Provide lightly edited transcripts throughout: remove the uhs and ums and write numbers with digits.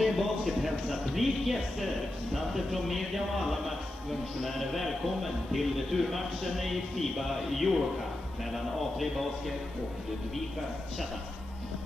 A3 Basket hälsar publik, gäster, representanter från media och alla matchfunktionärer välkommen till returmatchen i FIBA EuroCup mellan A3 Basket och Ludovika-FCSM Csata.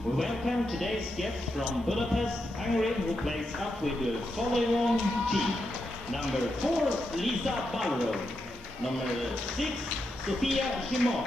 We welcome today's guests from Budapest, Hungary, who plays up with the following team. Number 4, Lisa Balro. Number 6, Sofia Shimon.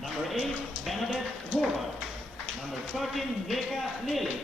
Number 8, Bernadette Horvath. Number 13, Reka Lely.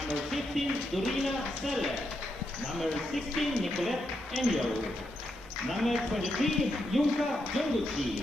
Number 15, Dorina Selle. Number 16, Nicolette Enjo. Number 23, Junka Jonguchi.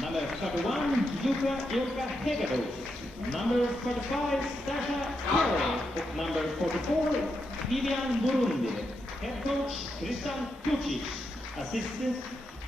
Number 31, Junka Hegabos. Number 45, Stasha Curry. Number 44, Vivian Burundi. Head coach, Christian Kucic. Assistant,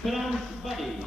Franz Buddy.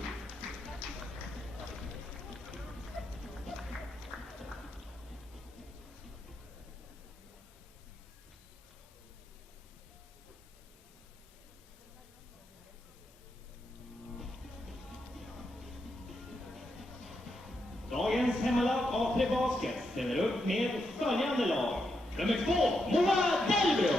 Dagens hemmalag A3 Basket ställer upp med följande lag. Nummer 2, Moa Delbro.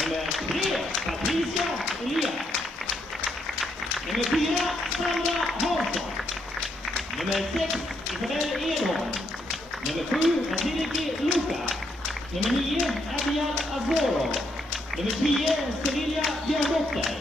Nummer 3, Patricia Elia. Nummer 4, Sandra Hansson. Nummer 6, Isabel Edholm. Nummer 7, Vasiliki Luka. Nummer 9, Abiel Azoro. Nummer 10, Sevilla Björndotter.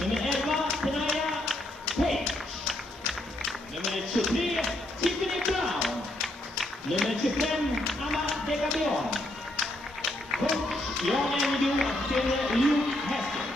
Nummer 11, Tenaya Page. Nummer 23, Tiffany Brown. Nummer 25, Anna Degabion. Coach Jan Engedo och Luke Hester.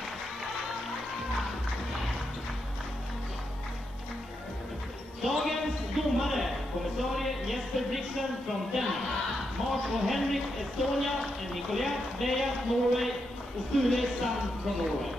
Dagens domare, kommissarie Jesper Brixen från Danmark. Mark och Henrik Estonia, Nicolette Beja Norway och Sture Sand från Norway.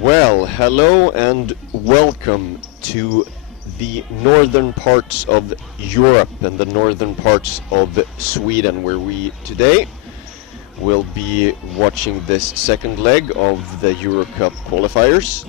Well, hello and welcome to the northern parts of Europe and the northern parts of Sweden, where we today will be watching this second leg of the EuroCup qualifiers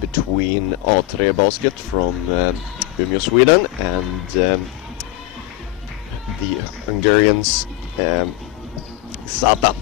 between A3 Basket from Umea, Sweden, and the Hungarians Csata.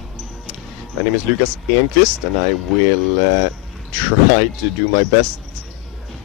My name is Lukas Enqvist, and I will try to do my best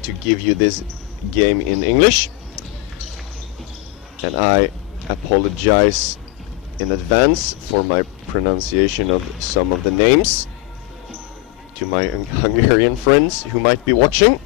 to give you this game in English. And I apologize in advance for my pronunciation of some of the names to my Hungarian friends who might be watching.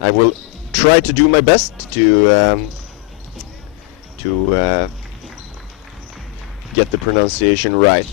I will try to do my best to get the pronunciation right,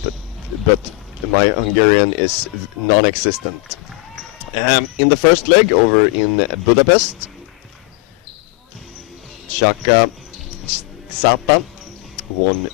but my Hungarian is non-existent. In the first leg over in Budapest, Csata won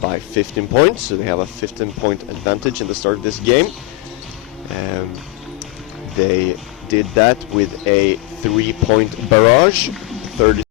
by 15 points, so they have a 15-point advantage in the start of this game. They did that with a 3-point barrage, 30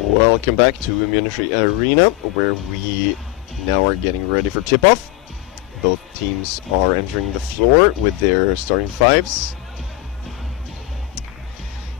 Welcome back to Umea Arena, where we now are getting ready for tip-off. Both teams are entering the floor with their starting fives.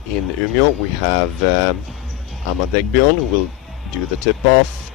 In Umea, we have Ama Degbion, who will do the tip-off.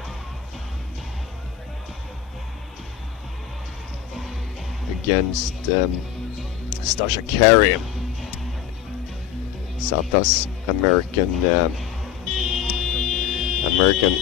Against Stasha Carey, Csata's American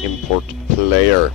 import player.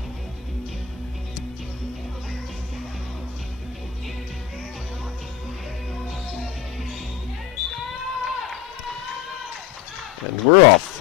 And we're off.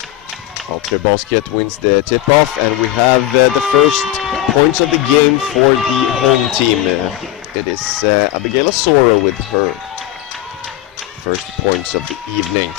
Altre Basket wins the tip-off, and we have the first points of the game for the home team. It is Abigail Soro with her first points of the evening.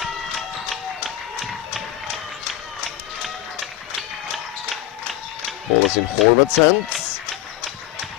Ball is in Horvath's hands.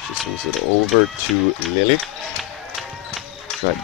She swings it over to Lily.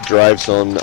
Drives on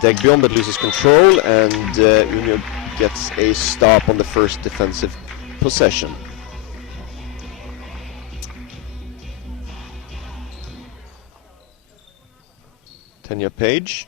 Degbion, but loses control, and Umea gets a stop on the first defensive possession. Tanya Page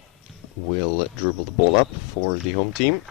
will dribble the ball up for the home team.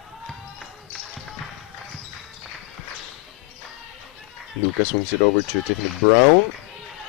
Luca swings it over to Tiffany Brown.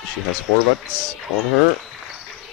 She has Horvaths on her.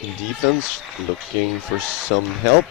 In defense, looking for some help.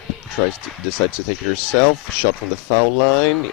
Decides to take it herself. Shot from the foul line.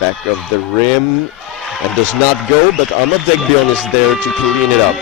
Back of the rim. And does not go, but Ama Degbion is there to clean it up.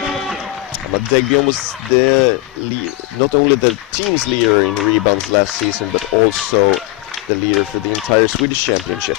Ama Degbion was not only the team's leader in rebounds last season, but also the leader for the entire Swedish championship.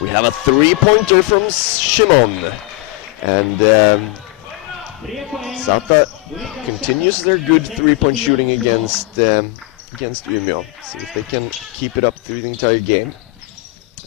We have a three-pointer from Shimon. And Csata continues their good three-point shooting against Umea. See if they can keep it up through the entire game.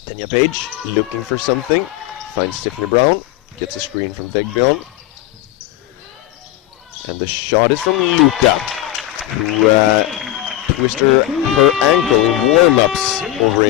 Tanya Page looking for something. Finds Tiffany Brown. Gets a screen from Degbion. And the shot is from Luca, who twisted her ankle in warm-ups over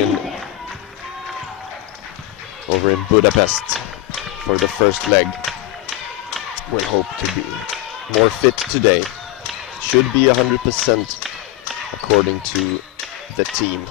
in Budapest for the first leg. We'll hope to be more fit today. Should be 100% according to the team.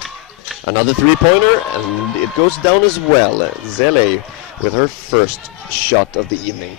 Another three-pointer, and it goes down as well. Zele with her first shot of the evening.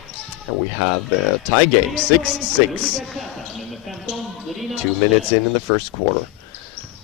And we have a tie game, 6-6. 2 minutes in the first quarter.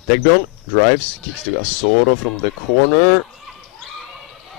Degbion drives, kicks to Asoro from the corner.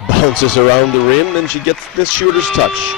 Bounces around the rim, and she gets the shooter's touch.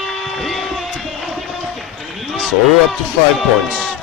Asoro up to 5 points.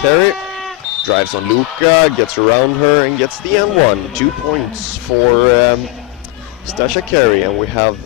Terry drives on Luca, gets around her, and gets the N1. 2 points for Stasha Carey, and we have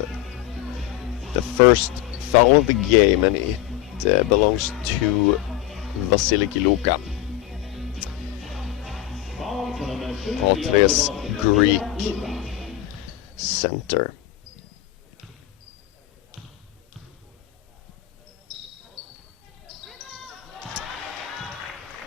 the first foul of the game, and it belongs to Vasiliki Luka. Altre's Greek center.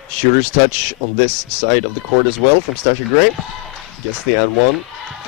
Shooter's touch on this side of the court as well from Stasha Gray. Gets the N1,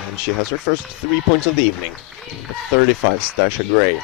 and she has her first 3 points of the evening. Number 35, Stasha Gray.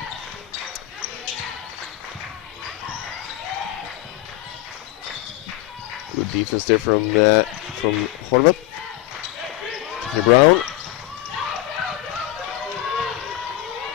Good defense there from Horvath. Tiffany Brown.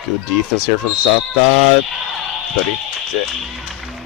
Good defense here from Csata, but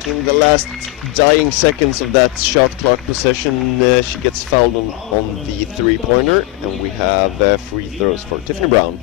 in the last dying seconds of that shot clock possession, she gets fouled on the three-pointer, and we have free throws for Tiffany Brown.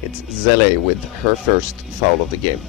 It's Zele with her first foul of the game.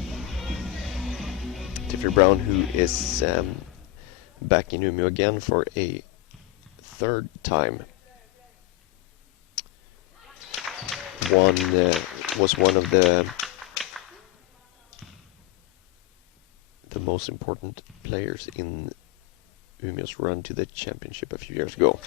Tiffany Brown, who is back in Umea again for a third time. Was one of the most important players in Umea's run to the championship a few years ago.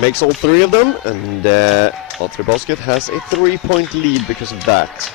makes all three of them, and A3 Basket has a 3-point lead because of that.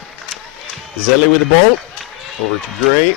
Zelli with the ball, over to Gray.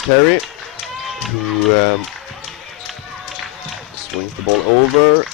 Terry, who swings the ball over,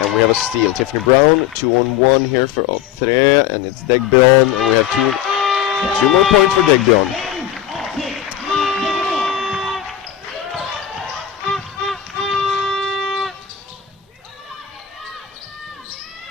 and we have a steal. Tiffany Brown, 2-on-1 here for A3, and it's Degbion, and we have two more points for Degbion.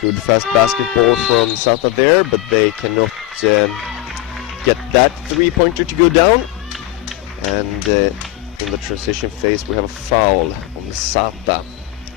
Good fast basketball from Csata there, but they cannot get that 3-pointer to go down. And in the transition phase we have a foul on Csata.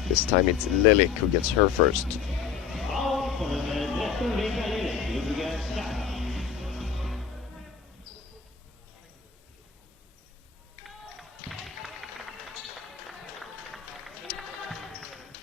This time it's Lilik who gets her first.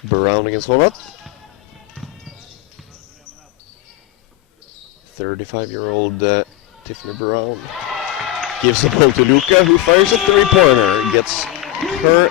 Brown against Horvath. 35-year-old Tiffany Brown gives the ball to Luka, who fires a 3-pointer. Gets her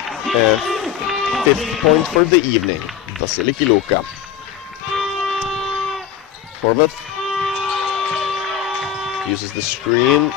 5th point for the evening. Vasiliki Luka. Horvath uses the screen.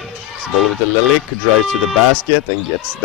Gets the ball with the Lilik, who drives to the basket and gets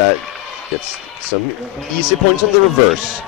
some easy points on the reverse.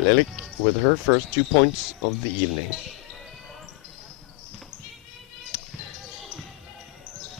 Lilik with her first 2 points of the evening.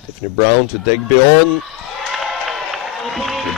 Tiffany Brown to Degbion.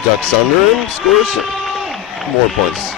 Ducks under and scores more points.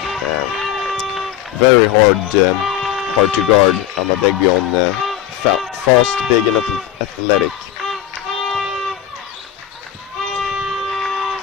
Very hard to guard. Anna Degbion, fast, big and athletic.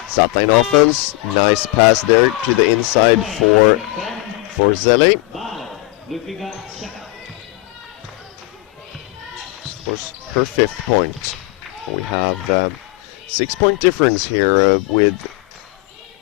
Csata in offense. Nice pass there to the inside for Zelli. Scores her 5th point. We have 6-point difference here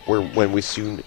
when we soon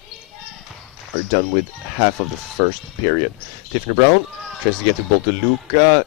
are done with half of the first period. Tiffany Brown tries to get the ball to Luka,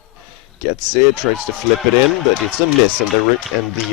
gets it, tries to flip it in, but it's a miss, and the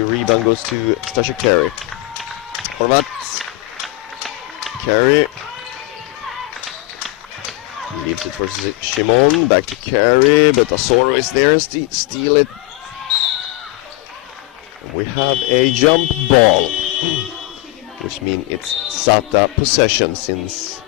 rebound goes to Stasha Carey. Horvath, Carey leaves it for Shimon, back to Carey, but Asoro is there and steal it. We have a jump ball, which means it's Csata possession since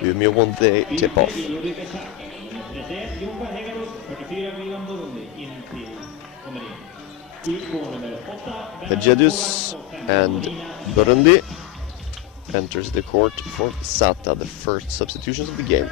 Umea won the tip-off. Hedjedus and Burundi enters the court for Csata, the first substitutions of the game.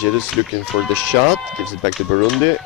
Jedus looking for the shot, gives it back to Burundi.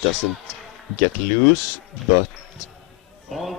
Doesn't get loose, but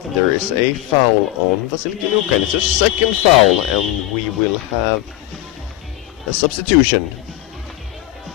there is a foul on Vasiliki Luka, and it's her 2nd foul, and we will have a substitution.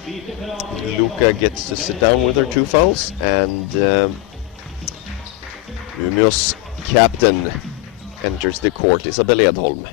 Luka gets to sit down with her 2 fouls, and Umeå's captain enters the court, Isabelle Edholm.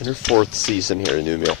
In her 4th season here in Umea.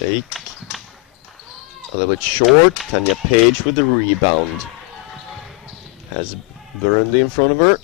Lake a little bit short. Tanya Page with the rebound. Has Burundi in front of her.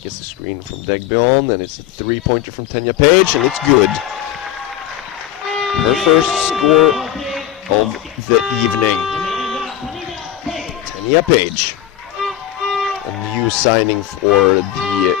Gets the screen from Degbion, and it's a 3-pointer from Tanya Page, and it's good. Her first score of the evening. Tanya Page. A new signing for the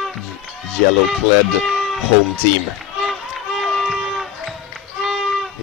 yellow-clad home team.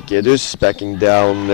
Gedus backing down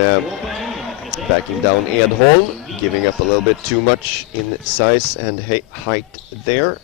Edholm, giving up a little bit too much in size and height there.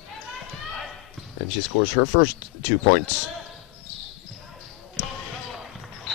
And she scores her first 2 points.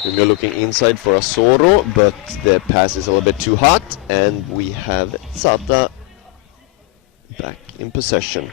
We're looking inside for Asoro, but the pass is a little bit too hot, and we have Csata back in possession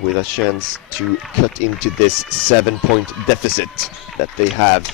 with a chance to cut into this 7-point deficit that they have.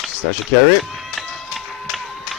Stasha Carey.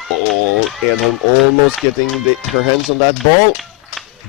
Edholm almost getting her hands on that ball.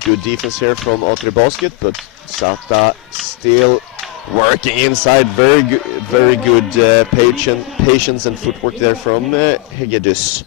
Good defense here from A3 Basket, but Csata still working inside. Very good patience and footwork there from Hegedus.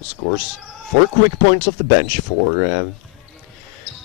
Scores 4 quick points off the bench for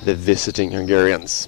the visiting Hungarians.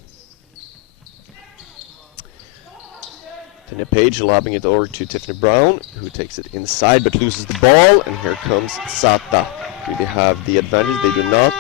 Tanya Page lobbing it over to Tiffany Brown, who takes it inside but loses the ball, and here comes Csata. Do they have the advantage? They do not,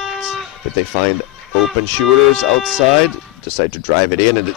but they find open shooters outside, decide to drive it in, and a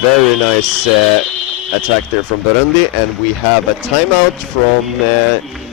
very nice attack there from Burundi, and we have a timeout from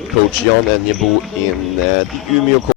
Coach Jan Enjebo in the Umea court.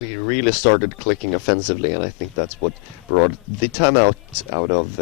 We really started clicking offensively, and I think that's what brought the timeout out of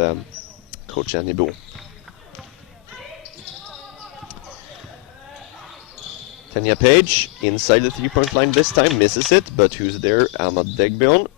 Coach Enjebo. Tanya Page inside the three-point line this time, misses it, but who's there? Ahmad Degbion.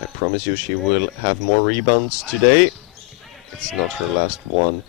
I promise you she will have more rebounds today. It's not her last one.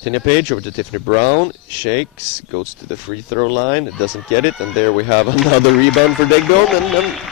Tanya Page over to Tiffany Brown, shakes, goes to the free throw line, doesn't get it, and there we have another rebound for Degbion and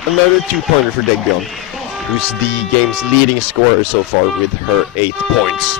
another two-pointer for Degbion, who's the game's leading scorer so far with her 8 points.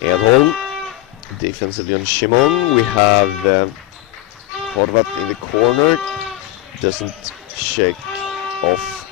Edholm, defensively on Shimon. We have Horvat in the corner, doesn't shake off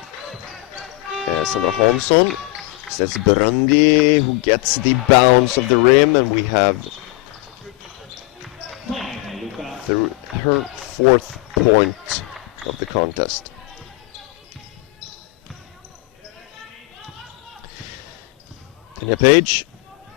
Sandra Hansson. That's Burundi who gets the bounce of the rim, and we have her 4th point of the contest. Tanya Page,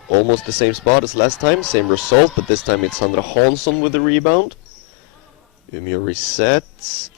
almost the same spot as last time, same result, but this time it's Sandra Hansson with the rebound. Umea resets.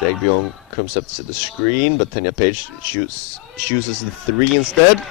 Degbion comes up to the screen, but Tanya Page chooses the 3 instead.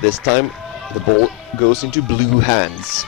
This time the ball goes into blue hands.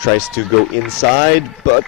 Tries to go inside, but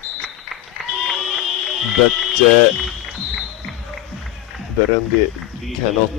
Burundi cannot.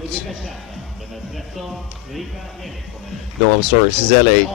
No, I'm sorry, Zele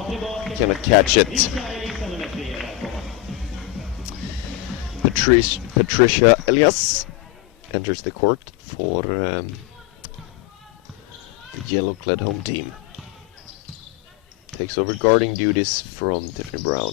cannot catch it. Patricia Elias enters the court for the yellow-clad home team. Takes over guarding duties from Tiffany Brown.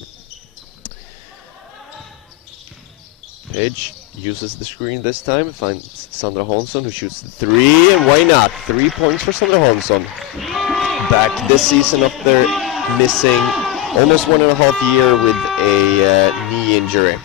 Page uses the screen this time, finds Sandra Hansson, who shoots the 3, and why not? 3 points for Sandra Hansson. Back this season after missing almost 1.5 years with a knee injury.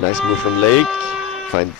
Nice move from Lake. Finds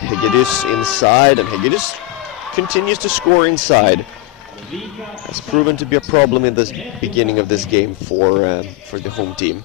Hegedus inside, and Hegedus continues to score inside. Has proven to be a problem in the beginning of this game for the home team.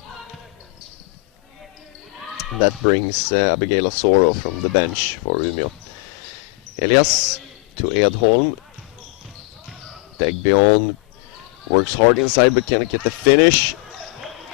That brings Abigail Asoro from the bench for Umea. Elias to Edholm. Degbion works hard inside but cannot get the finish.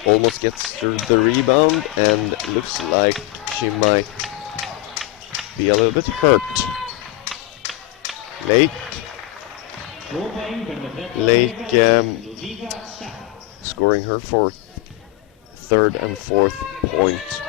almost gets the rebound and looks like she might be a little bit hurt. Lake scoring her third and fourth point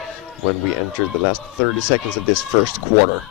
when we enter the last 30 seconds of this first quarter.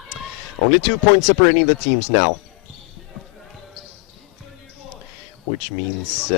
Only 2 points separating the teams now, which means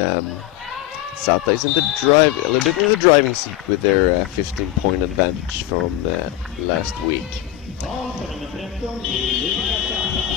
Csata is in the a little bit in the driving seat with their 15-point advantage from last week.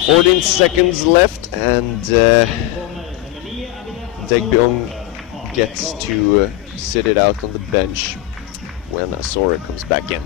14 seconds left, and Degbyong gets to sit it out on the bench when Azora comes back in.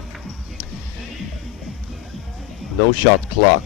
No shot clock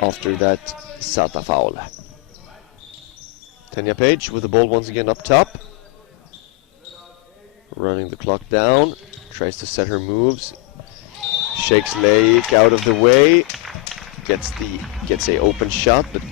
after that Csata foul. Tanya Page with the ball once again up top, running the clock down, tries to set her moves, shakes Lake out of the way, gets a open shot, but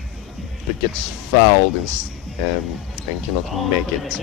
gets fouled and cannot make it.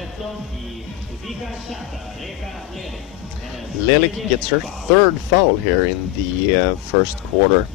Lelik gets her third foul here in the first quarter.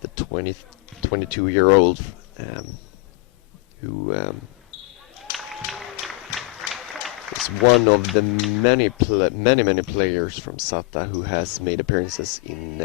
The 22-year-old who is one of the many players from Csata who has made appearances in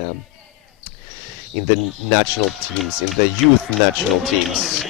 the national teams, in the youth national teams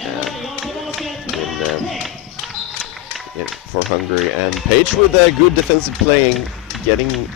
for Hungary. And Page with a good defensive playing, giving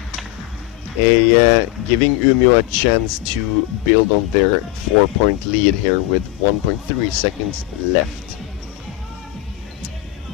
Umea a chance to build on their 4-point lead here with 1.3 seconds left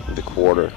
in the quarter.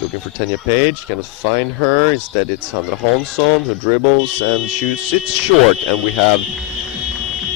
Looking for Tanya Page, cannot find her. Instead it's Sandra Hansson who dribbles and shoots it short, and we have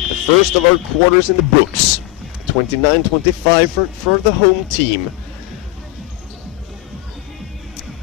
the first of our quarters in the books. 29-25 for the home team.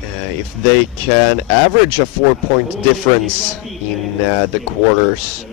If they can average a 4-point difference in the quarters,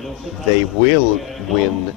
they will win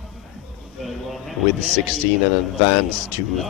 with 16 and advance to the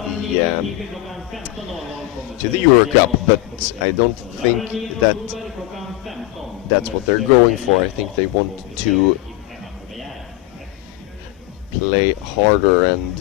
EuroCup. But I don't think that's what they're going for. I think they want to play harder and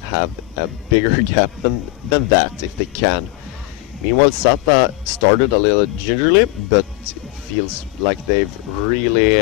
have a bigger gap than that if they can. Meanwhile, Csata started a little gingerly, but feels like they've really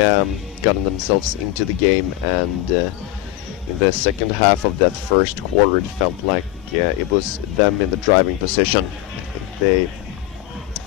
gotten themselves into the game, and in the second half of that first quarter it felt like it was them in the driving position. I think they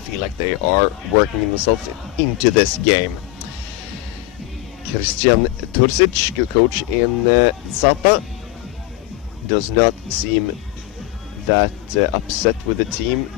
feel like they are working themselves into this game. Christian Tursic, the coach in Csata, does not seem that upset with the team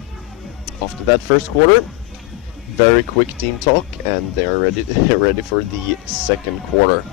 after that first quarter. Very quick team talk, and they're ready for the second quarter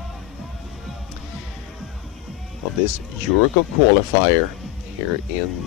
of this EuroCup qualifier here in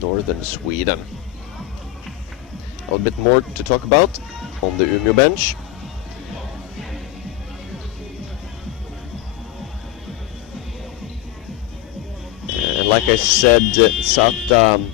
northern Sweden. A little bit more to talk about on the Umea bench. And like I said, Csata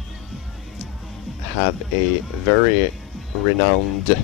have a very renowned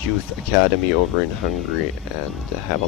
youth academy over in Hungary, and have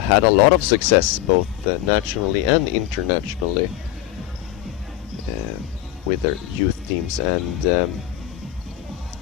had a lot of success both nationally and internationally with their youth teams, and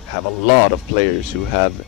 have a lot of players who have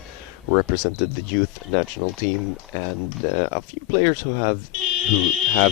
represented the youth national team, and a few players who have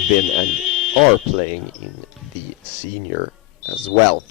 been and are playing in the senior as well.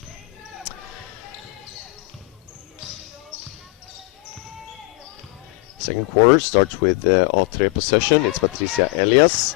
Second quarter starts with A3 possession. It's Patricia Elias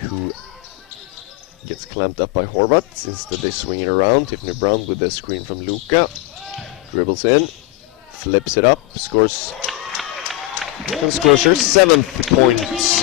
who gets clamped up by Horvath. Instead they swing it around. Tiffany Brown with the screen from Luka. Dribbles in, flips it up, scores her 7th points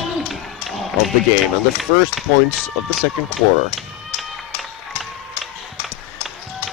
of the game and the first points of the second quarter.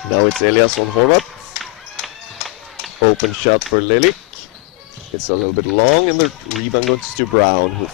Now it's Elias on Horvath. Open shot for Lilik. It's a little bit long, and the rebound goes to Brown, who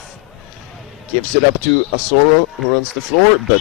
Gives it up to Asoro, who runs the floor, but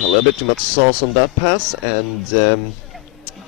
a little bit too much sauce on that pass, and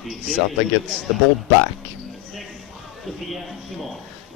Csata gets the ball back.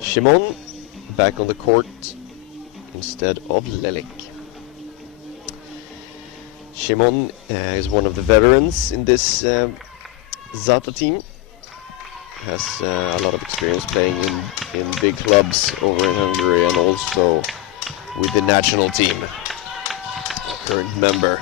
Shimon back on the court instead of Lelik. Shimon is one of the veterans in this Csata team. Has a lot of experience playing in big clubs over in Hungary and also with the national team. Current member,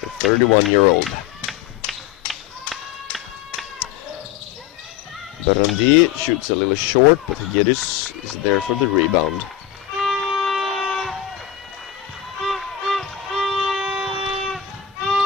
the 31-year-old. Barandi shoots a little short, but Hegedus is there for the rebound.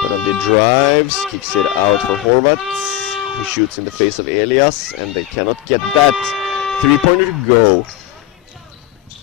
Barandi drives, kicks it out for Horvaths, who shoots in the face of Elias, and they cannot get that three-pointer to go.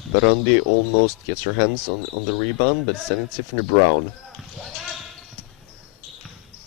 Barandi almost gets her hands on the rebound, but sending Tiffany Brown.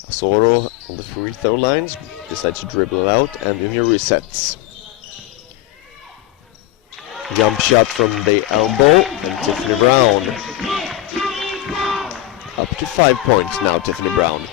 Asoro on the free throw lines decides to dribble it out, and Umea resets. Jump shot from the elbow, and Tiffany Brown. Up to 5 points now, Tiffany Brown.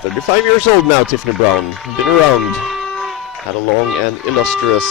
35 years old now, Tiffany Brown. Been around. Had a long and illustrious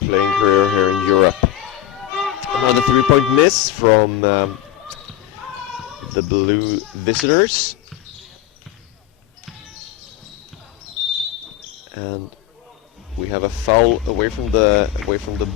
playing career here in Europe. Another three-point miss from the blue visitors. And we have a foul away from the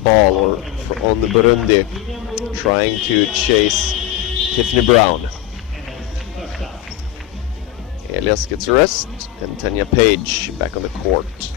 ball, or on the Burundi, trying to chase Tiffany Brown. Elias gets a rest, and Tanya Page back on the court.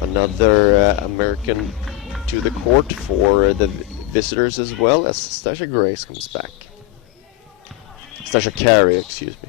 Another American to the court for the visitors as well, as Stasha Grace comes back. Stasha Carey, excuse me.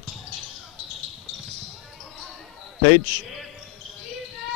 Page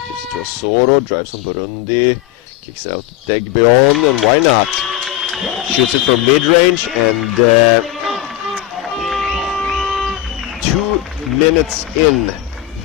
gives it to Asoro, drives on Burundi, kicks it out to Degbion, and why not? Shoots it from mid-range, and 2 minutes in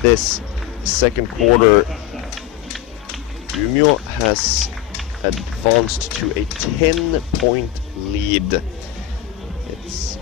this second quarter, Umea has advanced to a 10-point lead. It's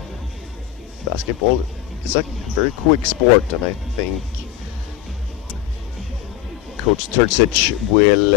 basketball is a very quick sport, and I think Coach Terzic will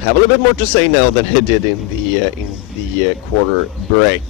have a little bit more to say now than he did in the quarter break.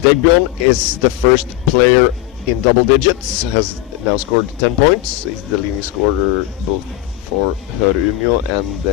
Degbion is the first player in double digits, has now scored 10 points. He's the leading scorer both for her Umea and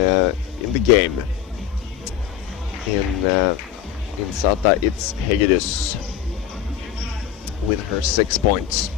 in the game. In Csata, it's Hegedus with her 6 points.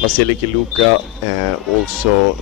Vasiliki Luka also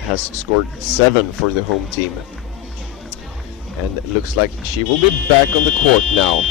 has scored 7 for the home team. And it looks like she will be back on the court now,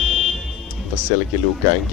Vasiliki Luka, and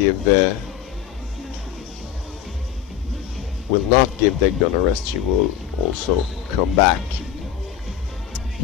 will not give Degbion a rest. She will also come back,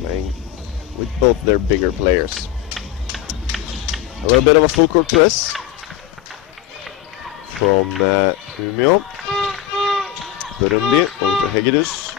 playing with both their bigger players. A little bit of a full court press from Umea. Burundi over to Hegedus,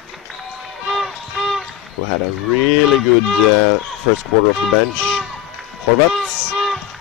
who had a really good first quarter off the bench. Horvaths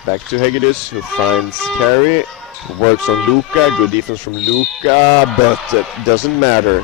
back to Hegedus, who finds Carey, who works on Luka. Good defense from Luka, but it doesn't matter.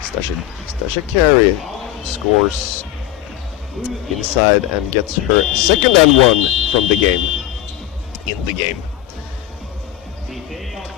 Stasha Carey scores inside and gets her second and one from the game. In the game.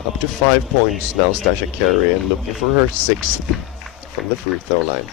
Up to 5 points now, Stasha Carey, and looking for her 6th from the free throw line.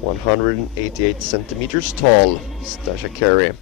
...188 centimeters tall, Stasha Carey,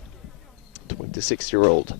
26-year-old.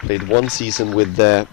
Played 1 season with the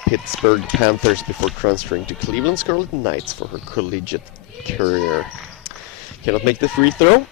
Pittsburgh Panthers before transferring to Cleveland Scarlet Knights for her collegiate career. Cannot make the free throw.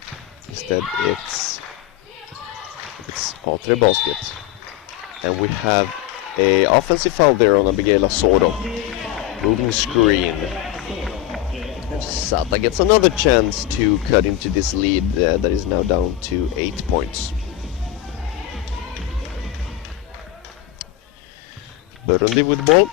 Instead, it's A3 basket. And we have a offensive foul there on Abigail Asoro. Moving screen. Csata gets another chance to cut into this lead that is now down to 8 points. Burundi with the ball.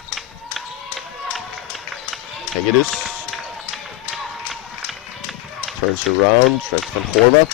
Hegedus turns around, tries to find Horvath.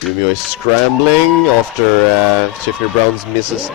Umea is scrambling after Tiffany Browns misses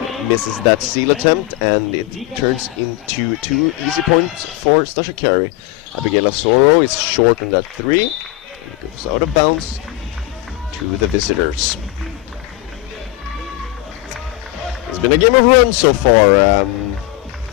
that seal attempt, and it turns into 2 easy points for Stasha Carey. Abigail Asoro is short on that 3, and it goes out of bounds to the visitors. It's been a game of runs so far.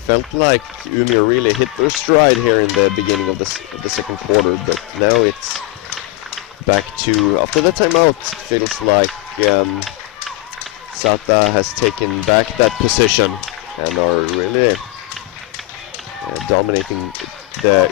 Felt like Umea really hit their stride here in the beginning of the second quarter, but now it's back to, after the timeout, feels like Csata has taken back that position and are really dominating the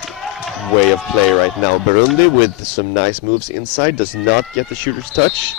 way of play right now. Burundi with some nice moves inside does not get the shooter's touch,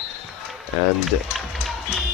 and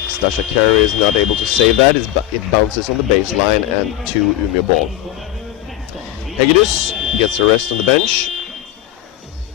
Stasha Carey is not able to save that. It bounces on the baseline and to Umea ball. Hegedus gets a rest on the bench,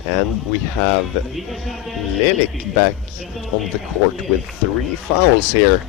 and we have Lelik back on the court with 3 fouls here.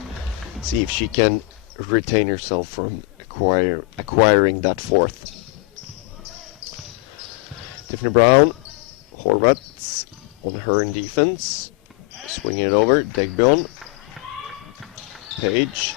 See if she can retain herself from acquiring that 4th. Tiffany Brown, Horvath on her in defense, swinging it over, Degbion, Page.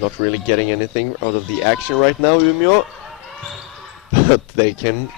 Not really getting anything out of the action right now, Umea, but they can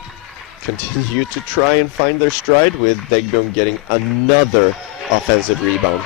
continue to try and find their stride with Degbion getting another offensive rebound.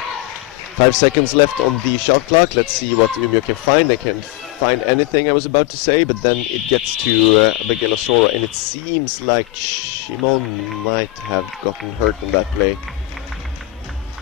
5 seconds left on the shot clock. Let's see what Umea can find. They can find anything I was about to say, but then it gets to Abigail Asoro, and it seems like Shimon might have gotten hurt on that play.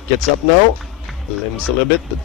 Gets up now, limps a little bit, but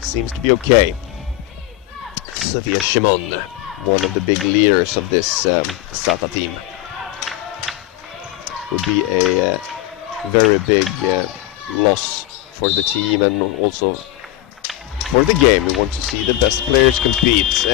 seems to be okay. Sofia Shimon, one of the big leaders of this Csata team. Would be a very big loss for the team and also for the game. We want to see the best players compete.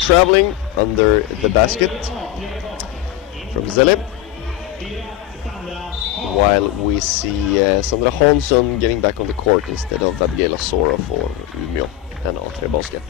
Traveling under the basket from Zelle, while we see Sandra Hansson getting back on the court instead of Abigail Asoro for Umea and A3 Basket.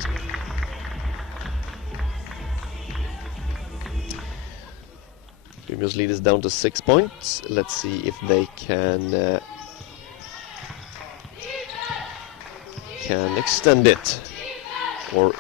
Umea's lead is down to 6 points. Let's see if they can extend it, or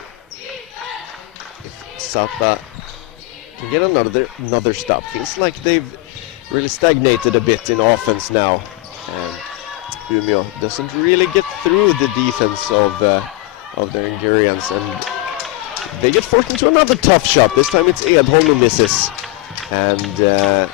if Csata can get another stop. Feels like they've really stagnated a bit in offense now, and Umea doesn't really get through the defense of the Hungarians, and they get forced into another tough shot. This time it's Edholm who misses, and the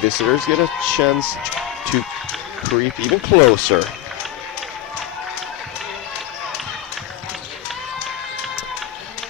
visitors get a chance to creep even closer.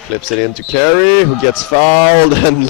Flips it into Carey, who gets fouled and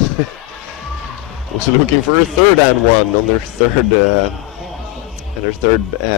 was looking for a 3rd and 1 on their third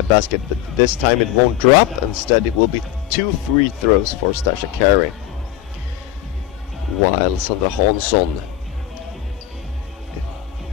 basket, but this time it won't drop. Instead, it will be 2 free throws for Stasha Carey, while Sandra Hansson,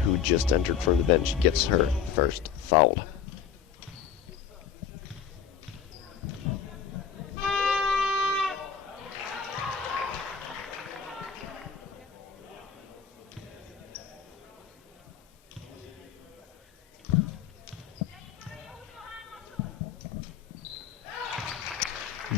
who just entered from the bench, gets her first foul.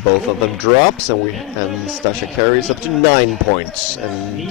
Both of them drops, and Stasha Carey is up to 9 points, and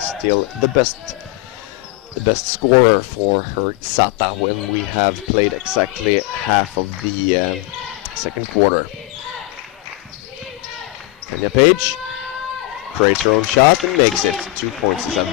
still the best scorer for her Csata when we have played exactly half of the second quarter. Tanya Page creates her own shot and makes it. 2 points. Is a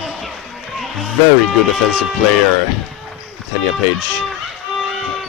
very good offensive player, Tanya Page.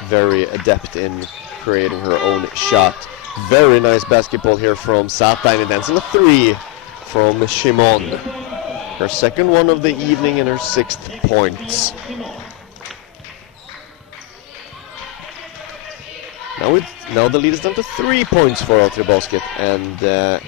Very adept in creating her own shot. Very nice basketball here from Csata, and it ends in a 3 from Shimon. Her second one of the evening and her 6th points. Now the lead is down to 3 points for A3 Basket, and it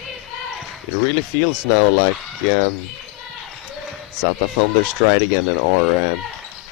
really feels now like Csata found their stride again and are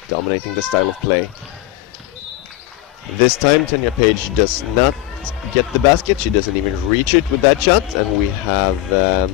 dominating the style of play. This time Tanya Page does not get the basket. She doesn't even reach it with that shot, and we have the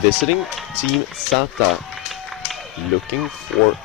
visiting team Csata looking for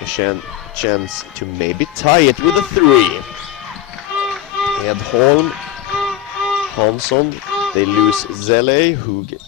a chance to maybe tie it with a 3. Edholm, Hansson, they lose Zelle, who is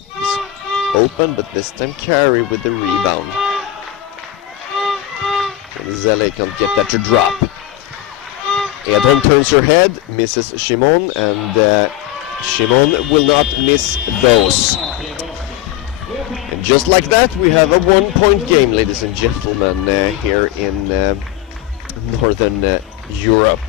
open, but this time Carey with the rebound. And Zelle can't get that to drop. Edholm turns her head, misses Shimon, and Shimon will not miss those. And just like that, we have a 1-point game, ladies and gentlemen, here in Northern Europe.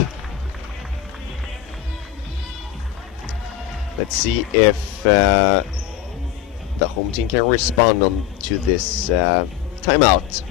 Let's see if the home team can respond on to this timeout.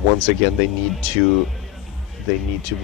Once again, they need to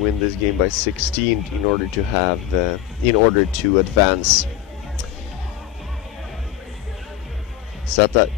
win this game by 16 in order to have advance. Csata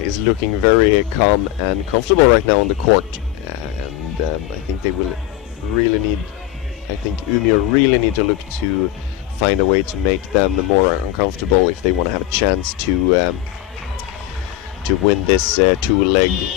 is looking very calm and comfortable right now on the court, and I think they will really need. I think Umea really need to look to find a way to make them more uncomfortable if they want to have a chance to win this two-legged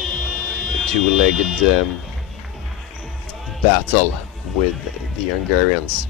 battle with the Hungarians.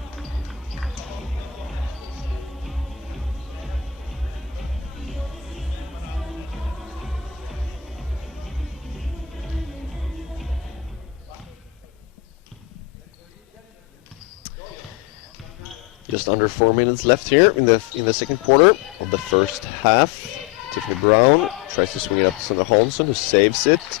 Just under 4 minutes left here in the second quarter of the first half. Tiffany Brown tries to swing it up to Sandra Hansson, who saves it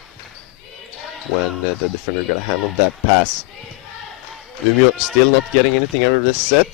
when the defender got a hand on that pass. Umea still not getting anything out of this set.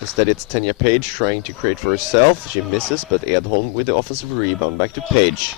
Instead, it's Tanya Page trying to create for herself. She misses, but Edholm with the offensive rebound. Back to Page.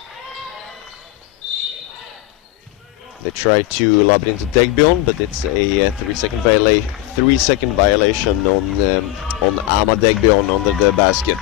They try to lob it into Degbion, but it's a 3-second violation on Ama Degbion under the basket.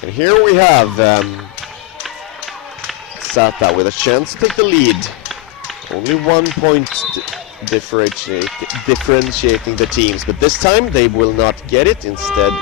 And here we have Csata with a chance to take the lead. Only 1 point differentiating the teams, but this time they will not get it. Instead,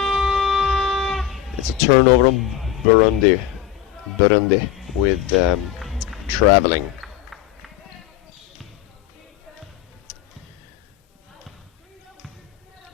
it's a turnover on Burundi with traveling.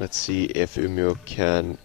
Let's see if Umea can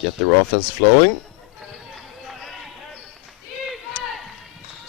get their offense flowing.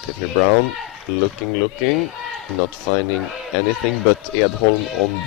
Tiffany Brown looking, not finding anything but Edholm on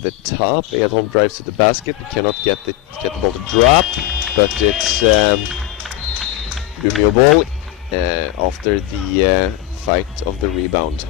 the top. Edholm drives to the basket, cannot get the ball to drop, but it's Umea ball after the fight of the rebound.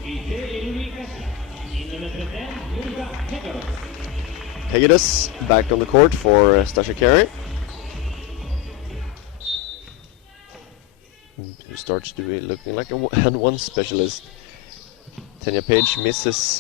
Hegedus back on the court for Stasha Carey, who starts to be looking like a one specialist. Tanya Page misses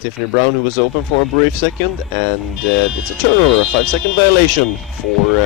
Tiffany Brown, who was open for a brief second, and it's a turnover, a 5-second violation for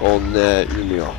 on Umea,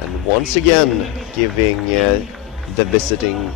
and once again giving the visiting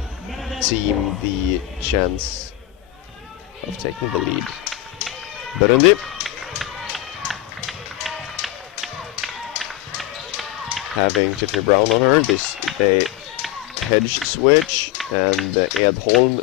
team the chance of taking the lead. Burundi having Tiffany Brown on her. They hedge switch, and Edholm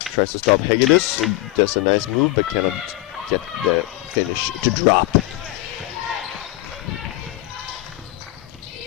tries to stop Hegedus, who does a nice move but cannot get the finish to drop.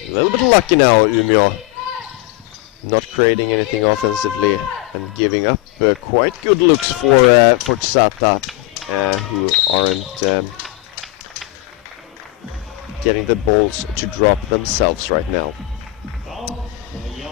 A little bit lucky now, Umea, not creating anything offensively and giving up quite good looks for Csata, who aren't getting the balls to drop themselves right now.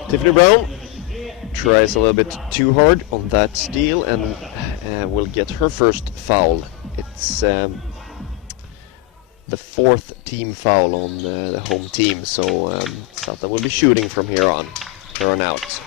Tiffany Brown tries a little bit too hard on that steal and will get her first foul. It's the the fourth team foul on the home team, so Csata will be shooting from here on out.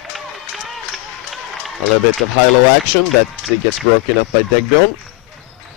A little bit of high-low action that gets broken up by Degbion,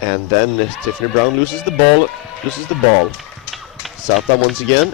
and then Tiffany Brown loses the ball. Csata once again.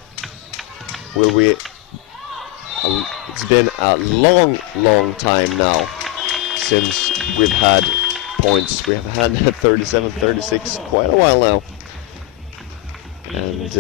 It's been a long time now since we've had points. We have had 37-36 quite a while now. And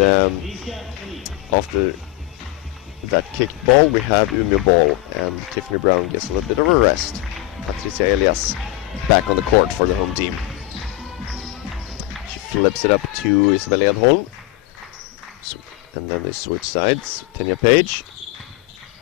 after that kicked ball, we have Umea ball, and Tiffany Brown gets a little bit of a rest. Patricia Elias back on the court for the home team. She flips it up to Isabel Edholm. And then they switch sides. Tanya Page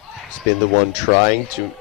has been the one trying to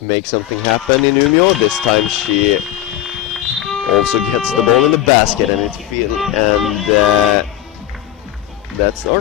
make something happen in Umea. This time she also gets the ball in the basket, and that's our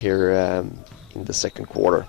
here in the second quarter.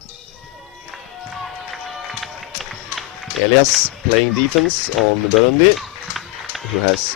Elias playing defense on Burundi, who has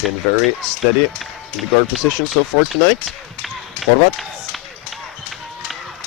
been very steady in the guard position so far tonight. Horvat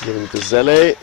giving it to Zele.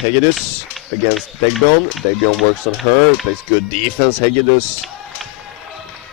Hegedus against Degbion. Degbion works on her, plays good defense. Hegedus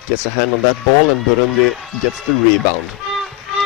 gets a hand on that ball, and Burundi gets the rebound.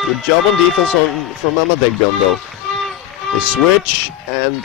Good job on defense from Emma Degbion though. They switch, and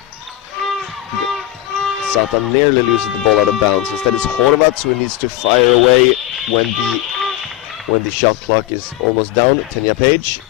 Csata nearly loses the ball out of bounds. Instead it's Horvat who needs to fire away when the shot clock is almost down. Tanya Page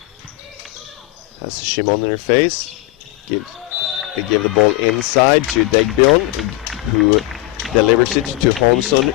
has a shimon in her face. They give the ball inside to Degbion, who delivers it to Hansson,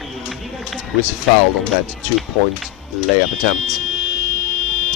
who is fouled on that 2-point layup attempt.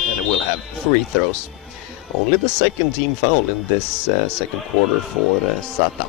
And it will have free throws. Only the second team foul in this second quarter for Csata.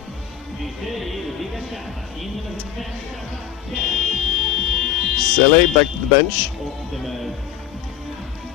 Sele back to the bench,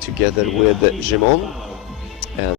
together with Jimon. And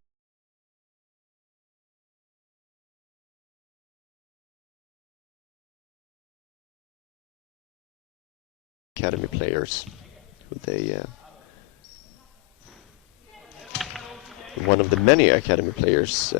academy players, who they one of the many academy players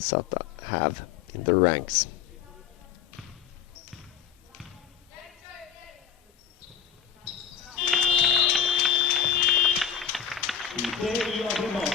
Csata have in their ranks.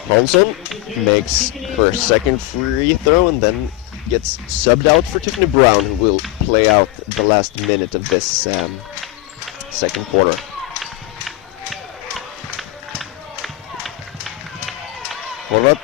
Hansson makes her second free throw and then gets subbed out for Tiffany Brown, who will play out the last minute of this second quarter. Horvat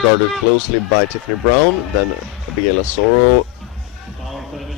guarded closely by Tiffany Brown, then Abigail Asoro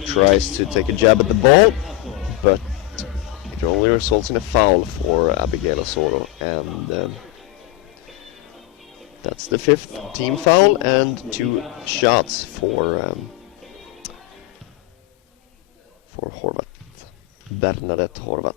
tries to take a jab at the ball, but it only results in a foul for Abigail Asoro, and that's the fifth team foul and 2 shots for Horvat, Bernadette Horvat.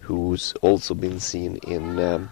Who's also been seen in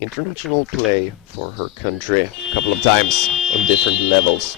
international play for her country a couple of times on different levels.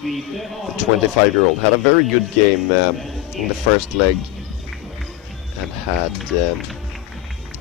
Byte 25-year-old had a very good game in the first leg and had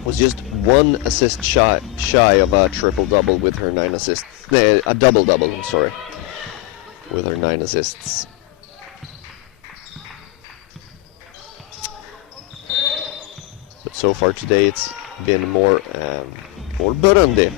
was just one assist shy of a triple-double with her 9 assists. A double-double, I'm sorry, with her 9 assists. But so far today it's been more Burundi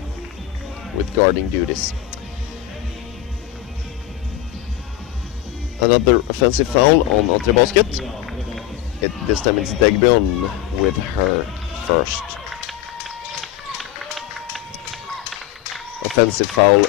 with guarding duties. Another offensive foul on Atri Basket. This time it's Degbion with her first offensive foul,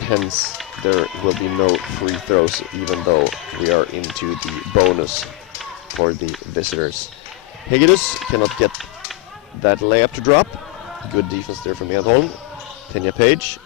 hence there will be no free throws even though we are into the bonus for the visitors. Hegedus cannot get that layup to drop. Good defense there from Edholm. Tenya Page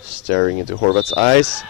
staring into Horvat's eyes.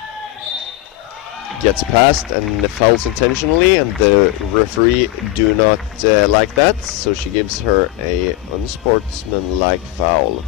Gets past and fouls intentionally, and the referee do not like that, so she gives her a unsportsmanlike foul.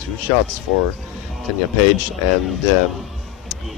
2 shots for Tenya Page, and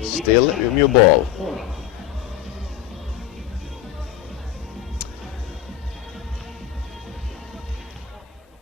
still Umea ball.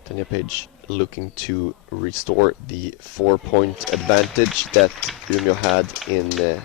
Tenya Page looking to restore the 4-point advantage that Umea had in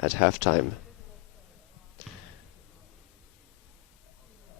at halftime.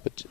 But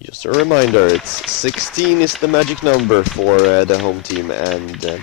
just a reminder, it's 16 is the magic number for the home team, and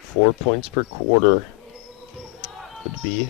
4 points per quarter would be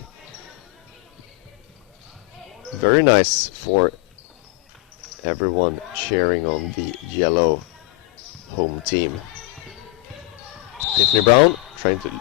very nice for everyone cheering on the yellow home team. Tiffany Brown trying to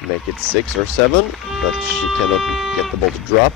make it 6 or 7, but she cannot get the ball to drop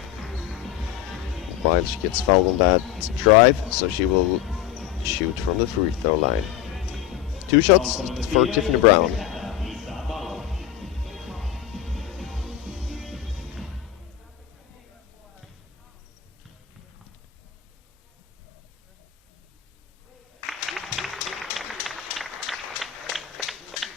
while she gets fouled on that drive, so she will shoot from the free throw line. 2 shots for Tiffany Brown.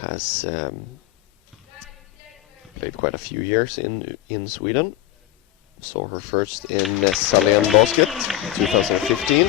Has played quite a few years in Sweden. Saw her first in Salén Basket 2015.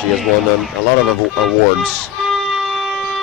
She has won a lot of awards.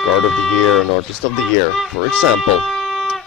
Guard of the Year and Artist of the Year, for example.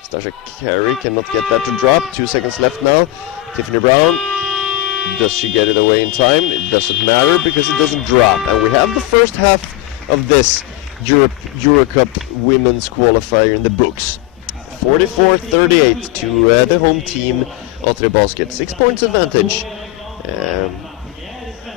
Stasha Carey cannot get that to drop. 2 seconds left now. Tiffany Brown, does she get it away in time? It doesn't matter because it doesn't drop. And we have the first half of this EuroCup Women's Qualifier in the books. 44-38 to the home team, Atri Basket. 6 points advantage.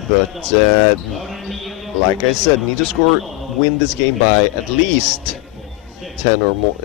But like I said, need to win this game by at least 10 or more,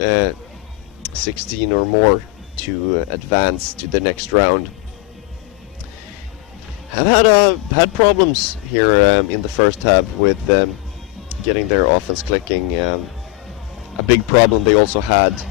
16 or more to advance to the next round. Have had problems here in the first half with getting their offense clicking. A big problem they also had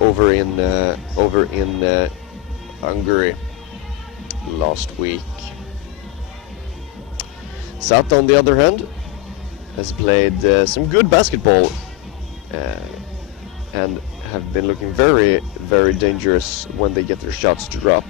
over in Hungary last week. Csata, on the other hand, has played some good basketball and have been looking very, very dangerous when they get their shots to drop.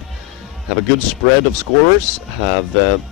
Have a good spread of scorers, have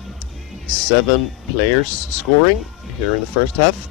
7 players scoring here in the first half.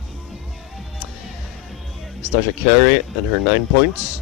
Stasha Carey and her 9 points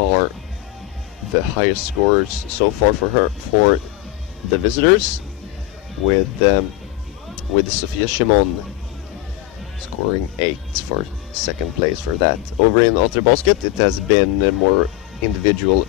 are the highest scorers so far for the visitors, with Sofia Shimon scoring 8 for second place for that. Over in Atri Basket, it has been more individual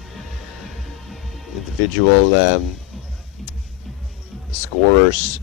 scorers.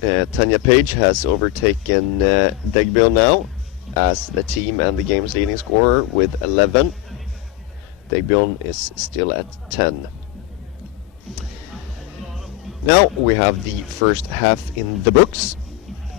Tenya Page has overtaken Degbion now as the team and the game's leading scorer with 11. Degbion is still at 10. Now we have the first half in the books.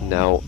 Now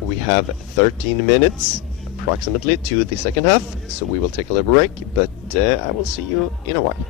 we have 13 minutes approximately to the second half, so we will take a little break, but I will see you in a while.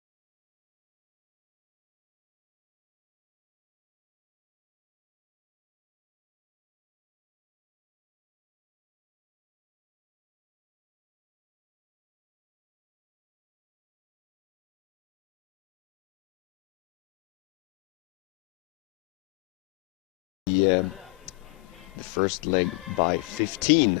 the first leg by 15.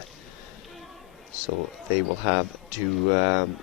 So they will have to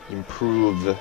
improve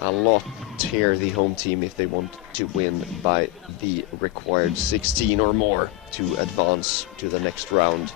a lot here, the home team, if they want to win by the required 16 or more to advance to the next round,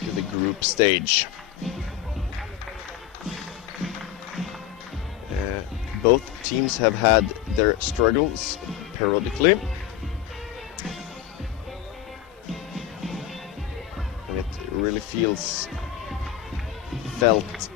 to the group stage. Both teams have had their struggles periodically, and it really felt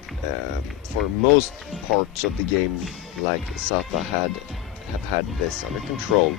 for most parts of the game like Csata have had this under control.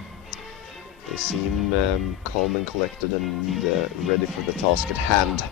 They seem calm and collected and ready for the task at hand.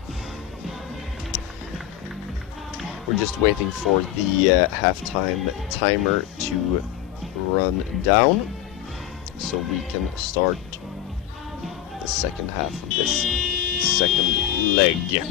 We're just waiting for the halftime timer to run down so we can start the second half of this second leg.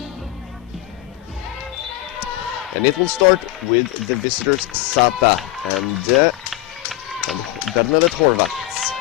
And it will start with the visitors Csata and Bernadette Horvaths.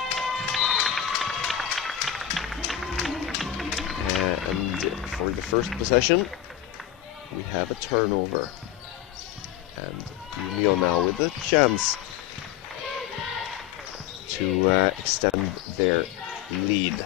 And for the first possession, we have a turnover. And Umea now with a chance to extend their lead.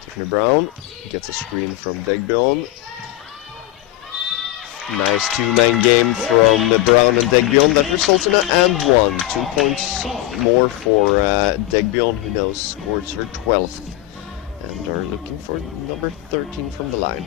Tiffany Brown gets a screen from Degbion. Nice two-man game from Brown and Degbion that results in an and one. 2 points more for Degbion, who now scores her 12th. And are looking for number 13 from the line.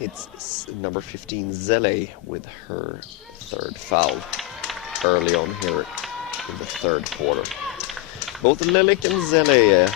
It's number 15, Zelle, with her third foul early on here in the third quarter. Both Lelik and Zelle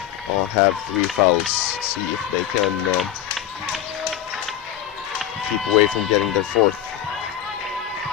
have 3 fouls. See if they can keep away from getting their 4th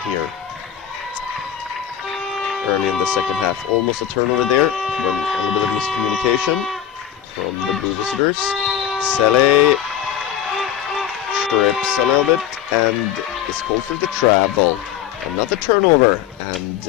here early in the second half. Almost a turnover there, when a little bit of miscommunication from the blue visitors. Zelle trips a little bit and is called for the travel. Another turnover, and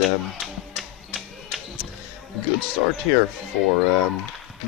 good start here for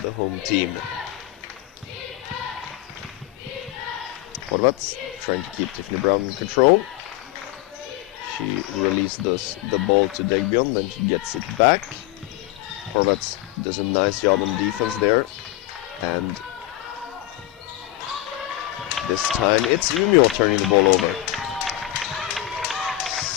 the home team. Horvaths trying to keep Tiffany Brown in control. She released the ball to Degbion, then she gets it back. Horvaths does a nice job on defense there, and this time it's Umea turning the ball over.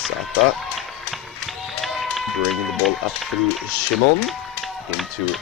Csata bringing the ball up through Shimon into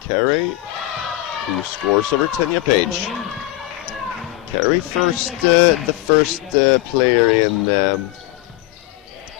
Carey, who scores over Tenya Page. Carey the first player in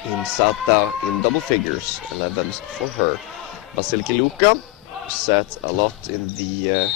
Csata in double figures, 11 for her. Vasiliki Luka sat a lot in the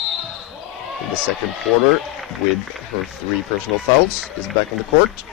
second quarter with her 3 personal fouls, is back on the court.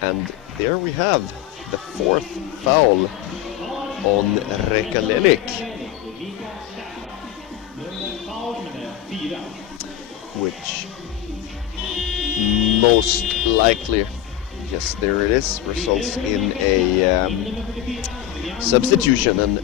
And there we have the 4th foul on Reka Lelik, which most likely, yes, there it is, results in a substitution, and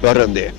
Burundi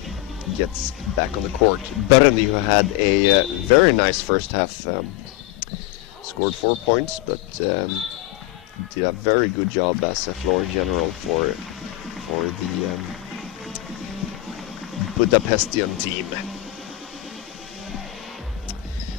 gets back on the court. Burundi, who had a very nice first half, scored 4 points, but did a very good job as a floor general for the Budapestian team.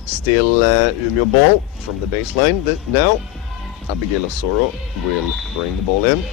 Still Umea ball from the baseline. Now Abigail Osoro will bring the ball in.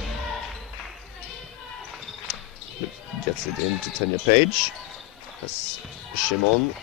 Gets it into Tenya Page. Has Shimon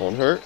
on her.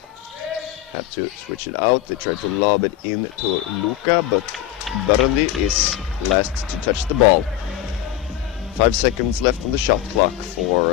Had to switch it out. They tried to lob it into Luka, but Burundi is last to touch the ball. 5 seconds left on the shot clock for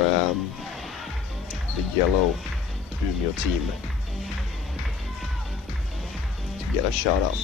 the yellow Umea team to get a shot off.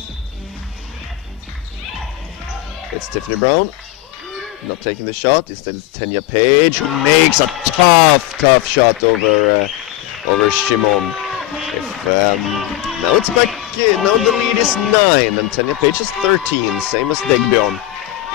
It's Tiffany Brown not taking the shot. Instead it's Tenya Page, who makes a tough shot over Shimon. Now it's back. Now the lead is 9, and Tenya Page is 13, same as Degbion.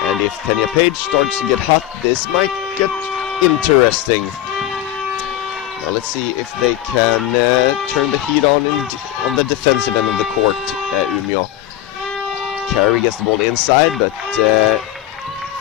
And if Tanya Page starts to get hot, this might get interesting. Now let's see if they can turn the heat on the defensive end of the court. Umea. Carey gets the ball inside, but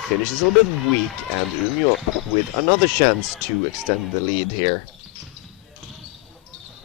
finishes a little bit weak, and Umea with another chance to extend the lead here.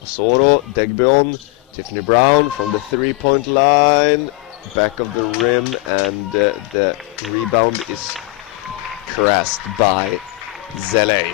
Asoro, Degbeon, Tiffany Brown from the three-point line, back of the rim, and the rebound is caressed by Zelle.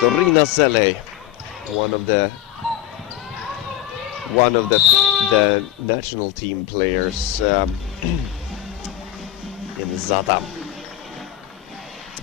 Dorina Zelle, one of the national team players in Csata.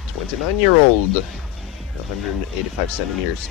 29-year-old, 185 centimeters.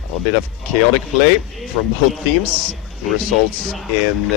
A little bit of chaotic play from both teams results in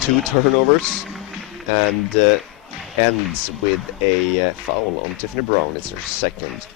2 turnovers and ends with a foul on Tiffany Brown. It's her second.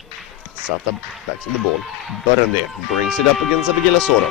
Csata back to the ball. Burandi brings it up against Abigail Asoro.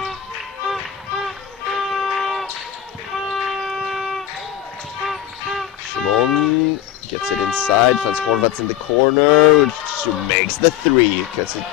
Shimon gets it inside, finds Horvaths in the corner. She makes the three. Gets it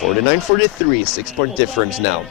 49-43, 6-point difference now.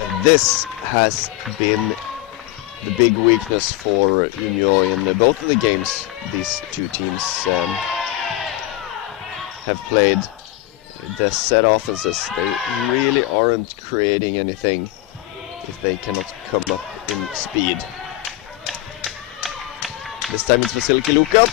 And this has been the big weakness for Umea in both of the games these two teams have played. The set offenses, they really aren't creating anything if they cannot come up in speed. This time it's Vasiliki Luka,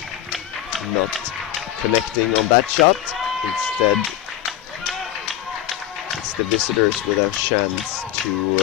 not connecting on that shot. Instead, it's the visitors with a chance to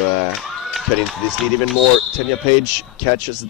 cut into this lead even more. Tanya Page catches,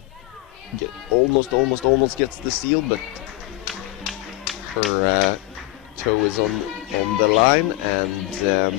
almost gets the steal, but her toe is on the line, and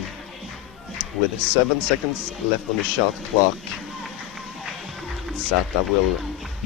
with 7 seconds left on the shot clock, Csata will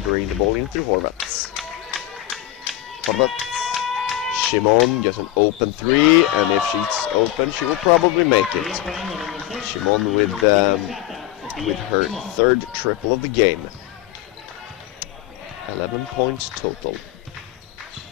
bring the ball in through Horvaths. Shimon gets an open three, and if she's open, she will probably make it. Shimon with her third triple of the game. 11 points total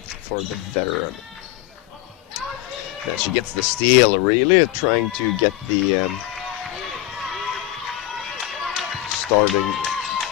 for the veteran. Then she gets the steal, really trying to get the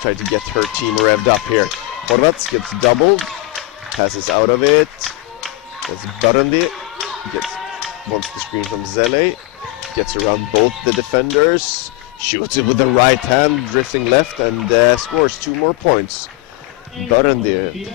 try to get her team revved up here. Horvaths gets doubled, passes out of it. That's Burandi, wants the screen from Zelle, gets around both the defenders, shoots it with the right hand, drifting left, and scores 2 more points. Burandi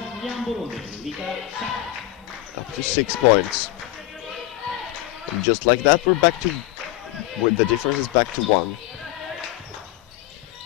up to 6 points. And just like that, the difference is back to 1.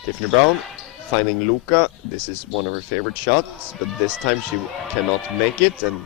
Tiffany Brown finding Luka. This is one of her favorite shots, but this time she cannot make it, and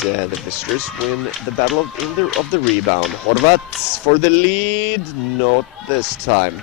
the visitors win the battle of the rebound. Horvaths for the lead, not this time.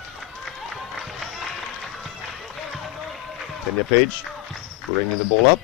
Tanya Page bringing the ball up.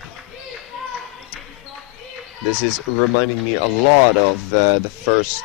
This is reminding me a lot of the first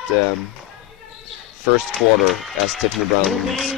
quarter, as Tiffany Brown makes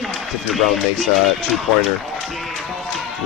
a 2-pointer,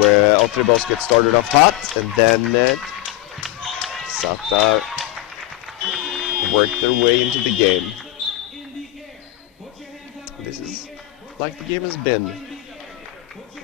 where Altribos gets started off hot, and then Csata worked their way into the game. This is like the game has been.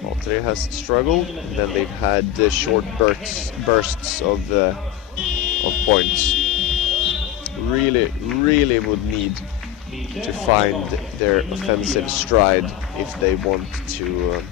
Altre has struggled, and then they've had short bursts of points. Really would need to find their offensive stride if they want to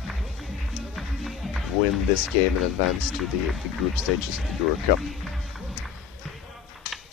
win this game and advance to the group stages of the EuroCup.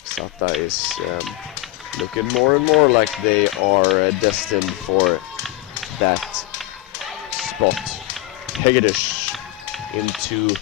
Csata is looking more and more like they are destined for that spot. Hegedish into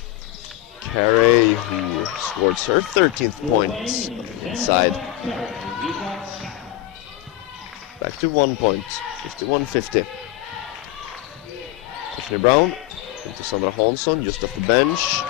Carey, who scored her 13th points inside. Back to 1 point, 51-50. Tiffany Brown into Sandra Hansson, just off the bench.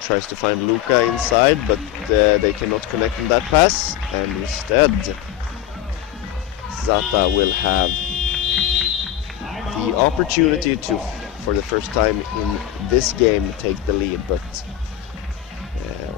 Tries to find Luka inside, but they cannot connect on that pass. And instead, Csata will have the opportunity to, for the first time in this game, take the lead, but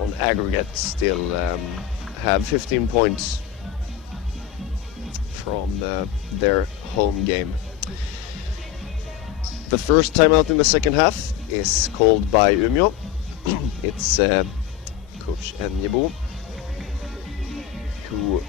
on aggregate still have 15 points from their home game. The first time out in the second half is called by Umea. It's Coach Enjebo, who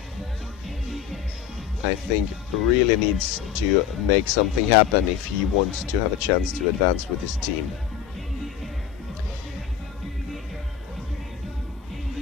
I think really needs to make something happen if he wants to have a chance to advance with his team.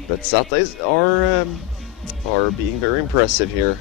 But Csata are being very impressive here,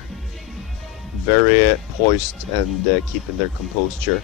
very poised and keeping their composure,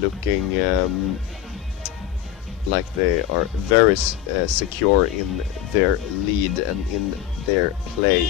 looking like they are very secure in their lead and in their play.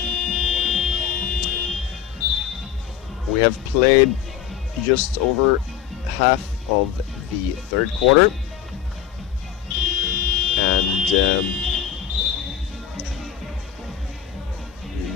We have played just over half of the third quarter, and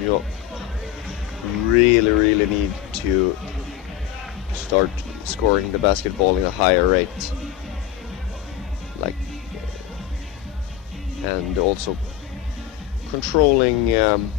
you really need to start scoring the basketball in a higher rate, and also controlling the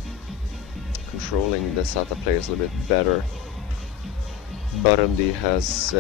Csata players a little bit better. Burundi has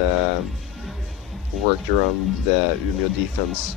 worked around the Umea defense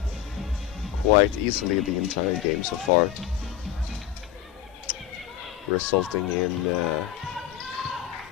quite easily the entire game so far, resulting in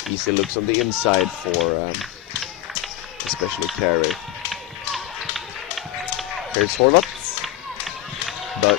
easy looks on the inside for especially Carey. Here's Horvat, but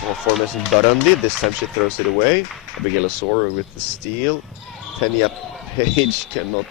for formation Burundi, this time she throws it away. Abigail Osoro with the steal. Tenya Page cannot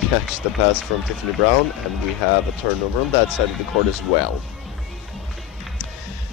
catch the pass from Tiffany Brown, and we have a turnover on that side of the court as well.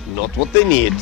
Not what they need,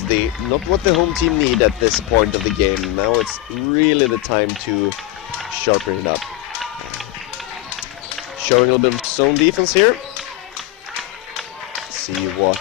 not what the home team need at this point of the game. Now it's really the time to sharpen it up. Showing a little bit of zone defense here. See what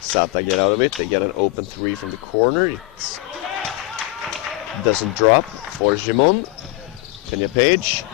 Csata get out of it. They get an open three from the corner. It doesn't drop for Jimon. Tenya Page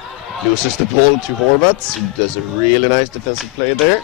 loses the ball to Horvat, who does a really nice defensive play there.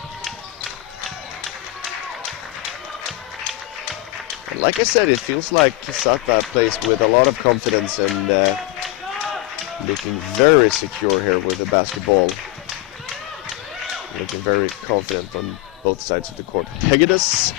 And like I said, it feels like Csata plays with a lot of confidence and looking very secure here with the basketball. Looking very confident on both sides of the court. Hegedus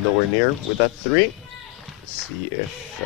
nowhere near with that three. See if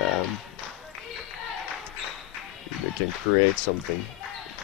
we can create something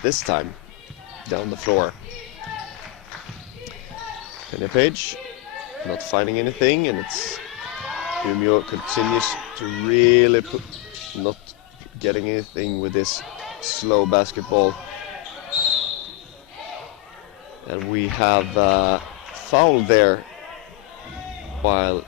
this time down the floor. Tenya Page not finding anything, and it's Umea continues to really not getting anything with this slow basketball. And we have a foul there while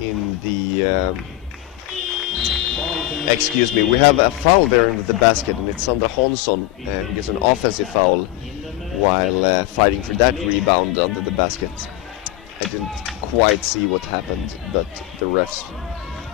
in the excuse me, we have a foul there in the basket, and it's Sandra Hansson who gets an offensive foul while fighting for that rebound under the basket. I didn't quite see what happened, but the refs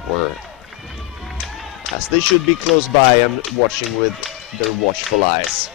were, as they should be, close by and watching with their watchful eyes.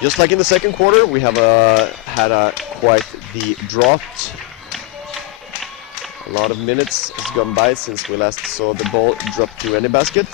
Just like in the second quarter, we have had quite the drought. A lot of minutes has gone by since we last saw the ball drop to any basket.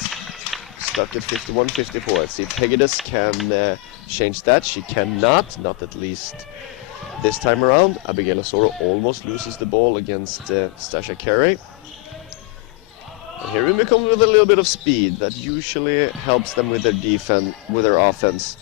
Stuck at 51-54. Let's see if Hegedus can change that. She cannot, not at least this time around. Abigail Osoro almost loses the ball against Stasha Carey. And here we come with a little bit of speed that usually helps them with their defense, with their offense.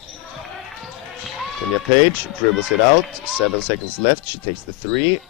Tenya Page dribbles it out, 7 seconds left, she takes the three.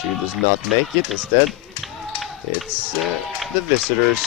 She does not make it, instead it's the visitors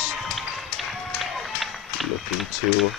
looking to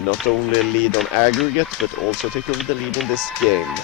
not only lead on aggregate but also take over the lead in this game.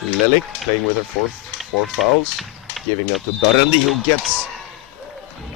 Lelik playing with her four fouls, giving up to Burundi, who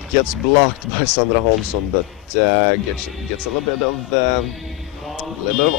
gets blocked by Sandra Hansson, but gets a little bit of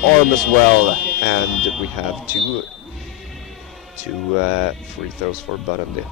arm as well, and we have two free throws for Burundi.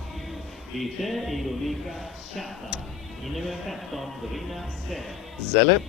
I nummer 15, Ludovika-FCSM Zelle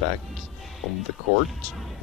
back on the court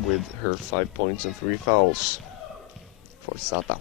with her 5 points and 3 fouls for Csata.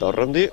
Dorrandi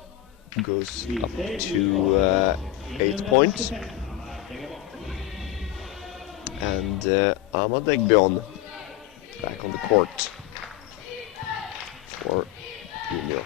goes up to 8 points. And Ahmad Egbion back on the court for Umea.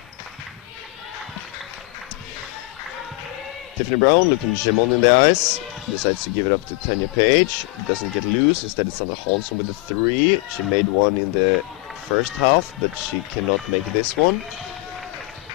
Tiffany Brown, looking Jemon in the eyes, decides to give it up to Tanya Page. Doesn't get loose, instead it's Sandra Hansson with the 3. She made one in the first half, but she cannot make this one.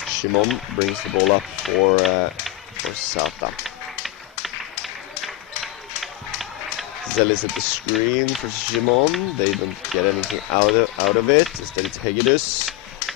Shimon brings the ball up for Csata. Zell is at the screen for Shimon. They don't get anything out of it. Instead it's Hegedus.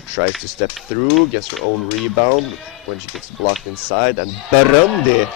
Tries to step through, gets her own rebound when she gets blocked inside. And Burundi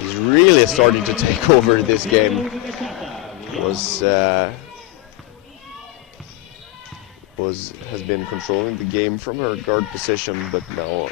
is really starting to take over this game. Has been controlling the game from her guard position, but now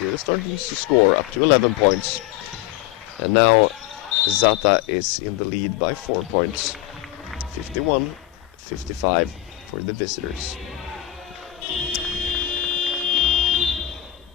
really starting to score up to 11 points. And now Csata is in the lead by 4 points, 51-55 for the visitors.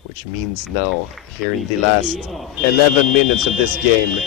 Which means now, here in the last 11 minutes of this game,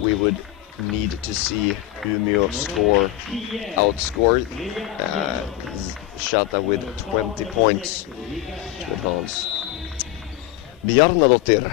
we would need to see Umea outscore Csata with 20 points to advance. Bjarnadottir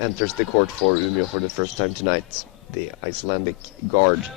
enters the court for Umea for the first time tonight, the Icelandic guard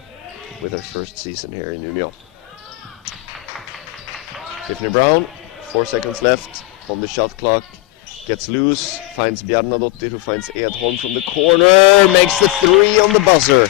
with her first season here in Umea. Tiffany Brown, 4 seconds left on the shot clock, gets loose, finds Bjarnadottir, who finds Edholm from the corner, makes the 3 on the buzzer.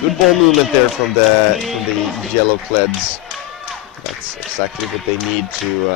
Good ball movement there from the yellow clads. That's exactly what they need to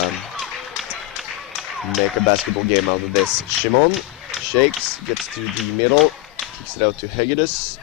make a basketball game out of this. Shimon shakes, gets to the middle, kicks it out to Hegedus,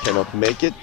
cannot make it,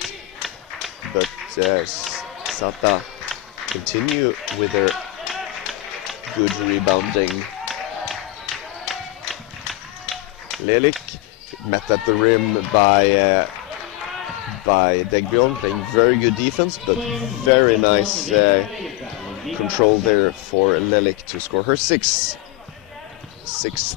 but Csata continue with their good rebounding. Lelik met at the rim by Degbion, playing very good defense, but very nice control there for Lelik to score her sixth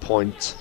point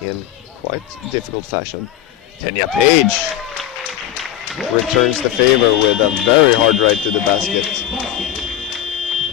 in quite difficult fashion. Tanya Page returns the favor with a very hard right to the basket.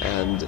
And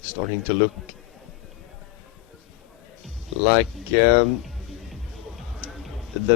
starting to look like the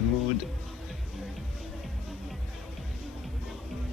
mood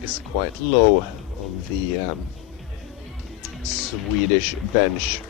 is quite low on the Swedish bench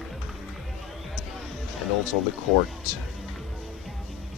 and also on the court.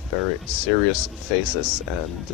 Very serious faces, and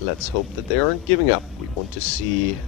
let's hope that they aren't giving up. We want to see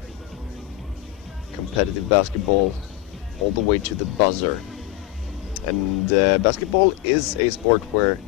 competitive basketball all the way to the buzzer. And basketball is a sport where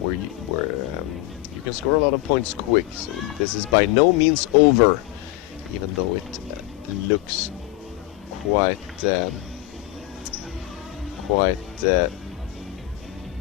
you can score a lot of points quick. So this is by no means over, even though it looks quite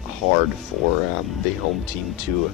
hard for the home team to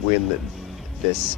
win this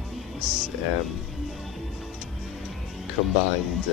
combined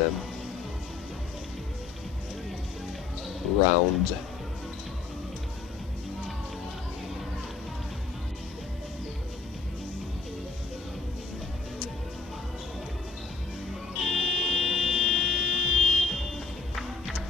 round.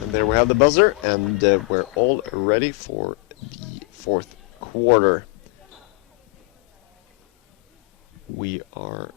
And there we have the buzzer, and we're all ready for the fourth quarter. We are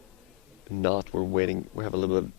not, we're waiting, we have a little bit of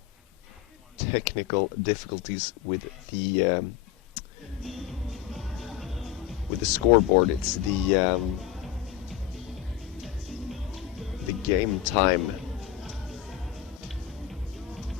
technical difficulties with the scoreboard. It's the game time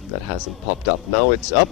that hasn't popped up. Now it's up.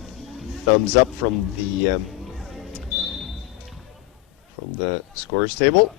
Thumbs up from the scorers table,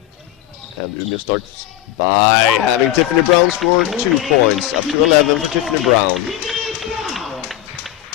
and Umea starts by having Tiffany Brown score 2 points, up to 11 for Tiffany Brown.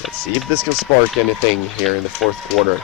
Let's see if this can spark anything here in the fourth quarter.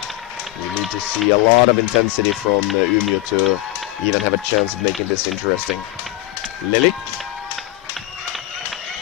We need to see a lot of intensity from Umea to even have a chance of making this interesting. Lilik,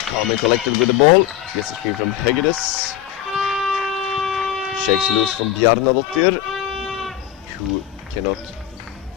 calm and collected with the ball, gets a screen from Hegedus. Shakes loose from Bjarnadottir, who cannot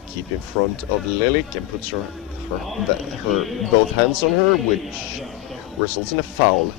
keep in front of Lilik and puts her both hands on her, which results in a foul.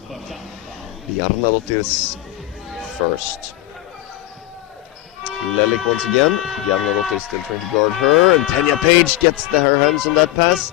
Bjarnadottir's first. Lilik once again. Bjarnadottir still trying to guard her, and Tanya Page gets her hands on that pass.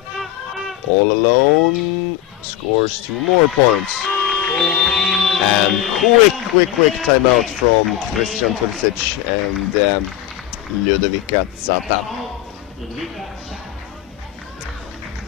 All alone, scores 2 more points. And quick timeout from Christian Turcic and Ludovika-FCSM Csata,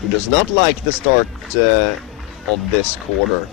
who does not like the start of this quarter,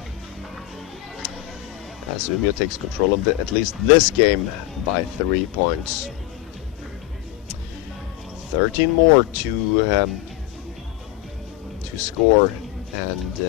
as Umea takes control of at least this game by 3 points. 13 more to score and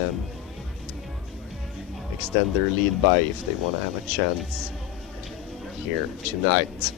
extend their lead by if they want to have a chance here tonight.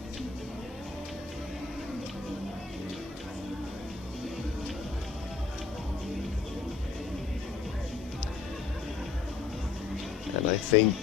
And I think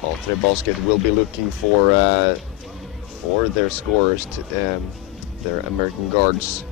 Atre Basket will be looking for their scorers, their American guards,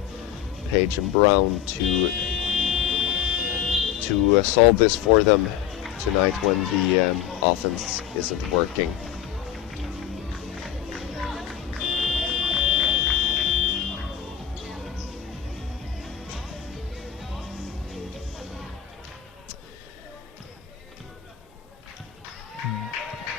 Page and Brown, to solve this for them tonight when the offense isn't working.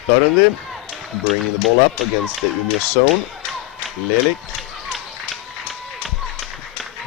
Barandi bringing the ball up against the Umea zone. Lilik.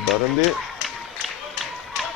Barandi.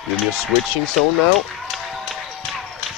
Umea switching zone now.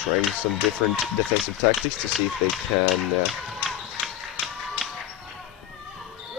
Trying some different defensive tactics to see if they can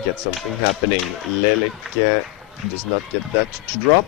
get something happening. Lilik does not get that to drop.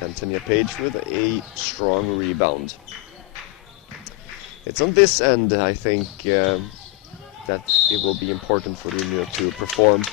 And Tanya Page with a strong rebound. It's on this end, I think, that it will be important for Umea to perform.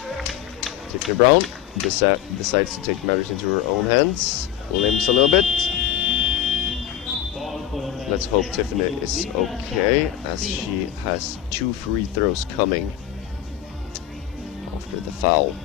Tiffany Brown decides to take matters into her own hands, limps a little bit. Let's hope Tiffany is okay, as she has 2 free throws coming after the foul.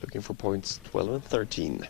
Looking for points 12 and 13.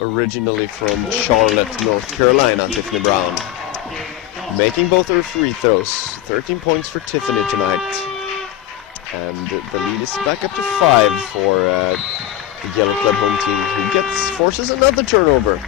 Originally from Charlotte, North Carolina, Tiffany Brown, making both her free throws. 13 points for Tiffany tonight, and the lead is back up to 5 for the Yellow Club home team, who forces another turnover,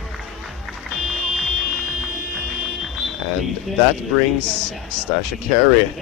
and that brings Stasha Carey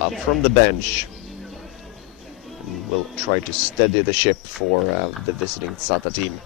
up from the bench. And will try to steady the ship for the visiting Csata team.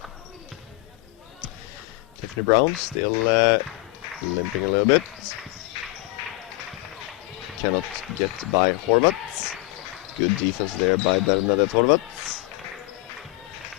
Tiffany Brown still limping a little bit. Cannot get by Horvat. Good defense there by Bernadette Horvat.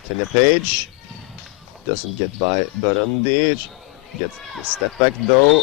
Tanya Page doesn't get by Burundi. Gets the step back though.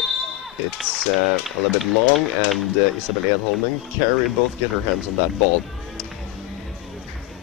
It's a little bit long, and Isabel Edholm and Carrie both get her hands on that ball,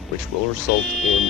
which will result in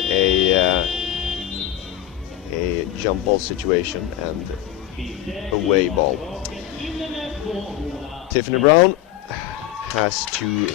a jump ball situation and away ball. Tiffany Brown has to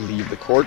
leave the court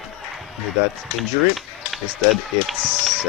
with that injury. Instead, it's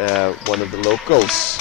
one of the locals,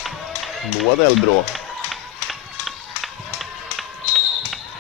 Moa Delbro,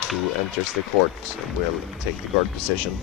who enters the court and will take the guard position.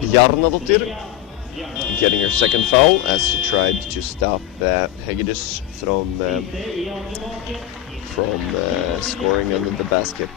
Bjarnadottir getting her second foul as she tried to stop Hegedus from scoring under the basket,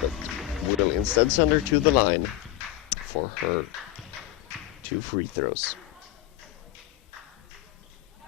but will instead send her to the line for her 2 free throws.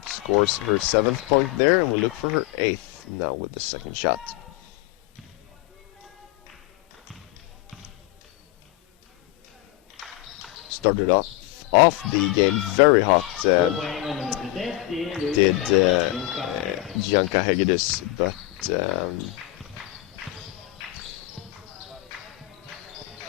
Scores her 7th point there, and we'll look for her 8th now with the second shot. Started off the game very hot, did Janka Hegedus, but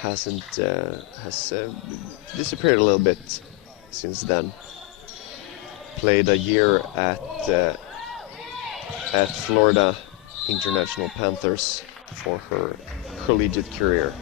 has disappeared a little bit since then. Played a year at Florida International Panthers for her collegiate career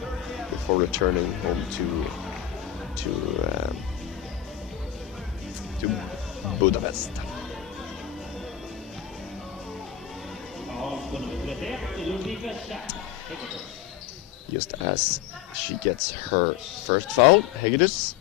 before returning home to Budapest. Just as she gets her first foul, Hegedus.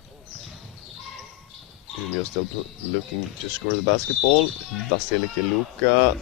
Umea still looking to score the basketball. Vasiliki-Luka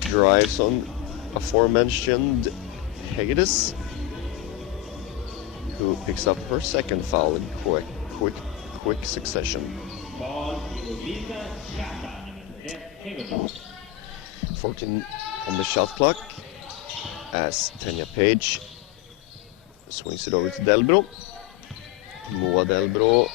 drives on aforementioned Hegedus, who picks up her second foul in quick succession. 14 on the shot clock as Tanya Page swings it over to Delbro. Moa Delbro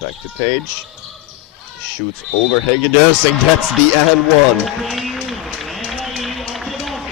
back to Page, shoots over Hegedus and gets the and one.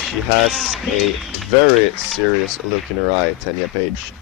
She has a very serious look in her eye, Tanya Page.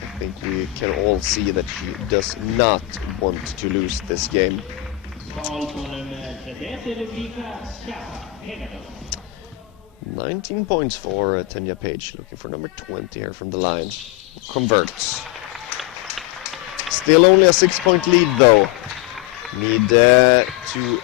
I think we can all see that she does not want to lose this game. 19 points for Tanya Page, looking for number 20 here from the line. Converts. Still only a 6-point lead though. Need to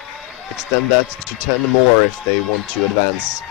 extend that to 10 more if they want to advance,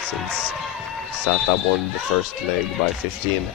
since Csata won the first leg by 15.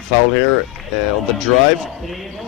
Foul here on the drive.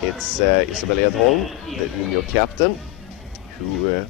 It's Isabel Edholm, the Umea captain, who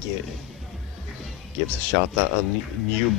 gives Csata a new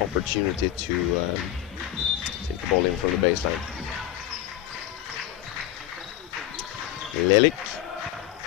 opportunity to take the ball in from the baseline. Lelik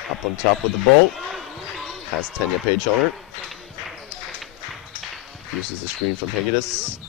up on top with the ball, has Tanya Page on her. Uses the screen from Hegedus,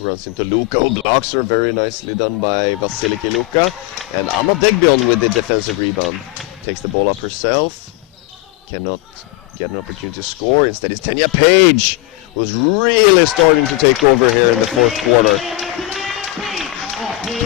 runs into Luka, who blocks her. Very nicely done by Vasiliki-Luka. And Anna Degbion with the defensive rebound. Takes the ball up herself, cannot get an opportunity to score. Instead it's Tanya Page, who's really starting to take over here in the fourth quarter.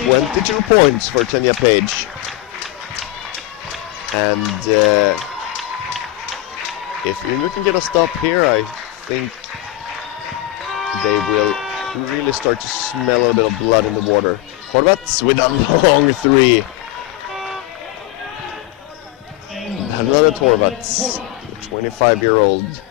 22 points for Tanya Page. And if Umea can get a stop here, I think they will really start to smell a little bit of blood in the water. Horvats with a long three. Another Horvats, the 25-year-old,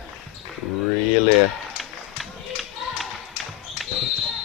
really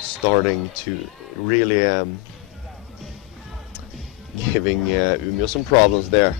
starting to giving Umea some problems there.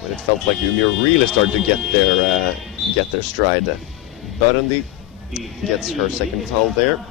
When it felt like Umea really started to get their stride. Burundi gets her second foul there,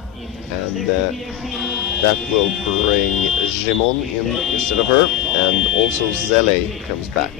and that will bring Jimon in instead of her, and also Zele comes back.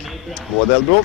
Moa Delbro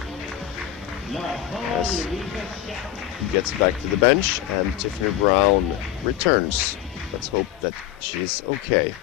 gets back to the bench, and Tiffany Brown returns. Let's hope that she's okay.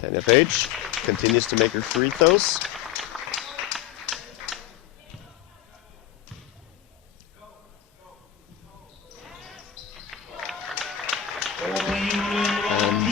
Tanya Page continues to make her free throws.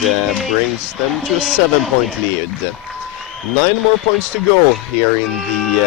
And brings them to a 7-point lead. 9 more points to go here in the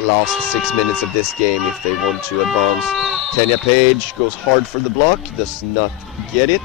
last 6 minutes of this game if they want to advance. Tanya Page goes hard for the block, does not get it,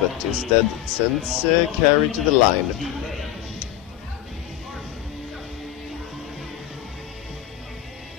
but instead sends Carey to the line.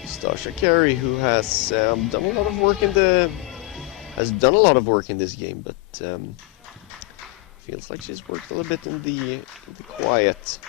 Stasha Carey, who has done a lot of work in this game, but feels like she's worked a little bit in the quiet.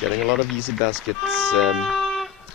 Getting a lot of easy baskets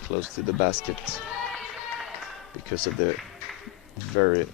close to the basket because of the very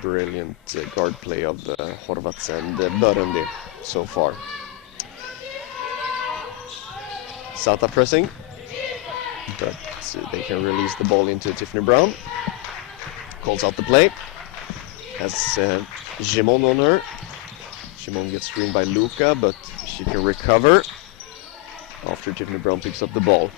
brilliant guard play of Horvats and Börendi so far. Csata pressing, but they can release the ball into Tiffany Brown. Calls out the play. Has Jimon on her. Jimon gets screened by Luka, but she can recover after Tiffany Brown picks up the ball.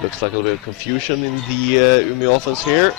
Looks like a little bit of confusion in the Umea offense here.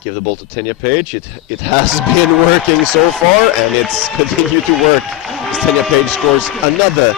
Give the ball to Tanya Page. It has been working so far, and it's continued to work as Tanya Page scores another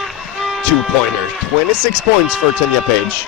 2-pointer. 26 points for Tanya Page,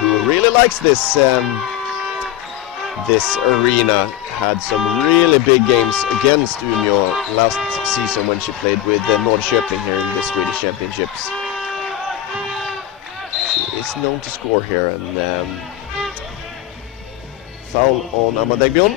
who really likes this this arena. Had some really big games against Umea last season when she played with Norrköping here in the Swedish Championships. She is known to score here, and foul on Amadegbion.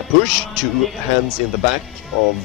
A push, 2 hands in the back of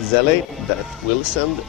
Zelle. That will send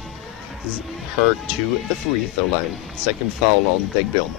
her to the free throw line. Second foul on Degbion.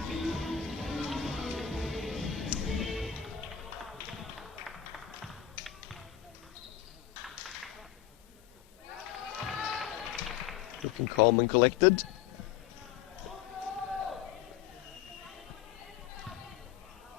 Looking calm and collected.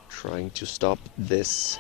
Trying to stop this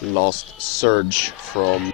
last surge from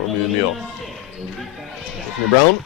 Umea. Tiffany Brown.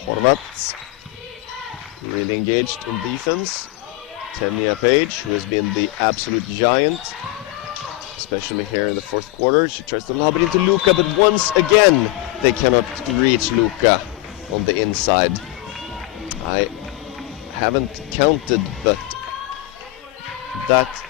Horvats really engaged in defense. Tanya Page, who has been the absolute giant, especially here in the fourth quarter. She tries to lob it into Luka, but once again they cannot reach Luka on the inside. I haven't counted, but that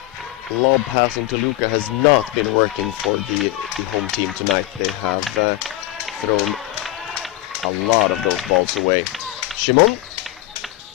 lob pass into Luka has not been working for the home team tonight. They have thrown a lot of those balls away. Shimon,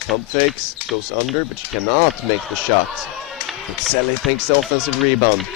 pump fakes, goes under, but she cannot make the shot. But Selly takes the offensive rebound.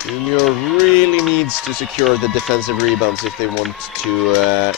Umea really needs to secure the defensive rebounds if they want to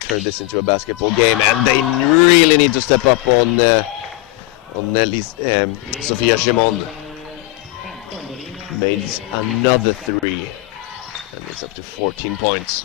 turn this into a basketball game, and they really need to step up on Sofia Shimon. Made another 3, and it's up to 14 points.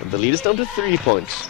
And the lead is down to 3 points.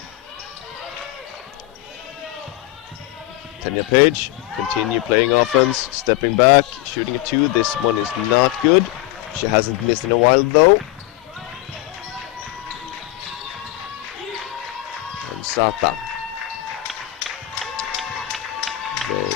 Tanya Page continue playing offense, stepping back, shooting a 2. This one is not good. She hasn't missed in a while though. And Csata. They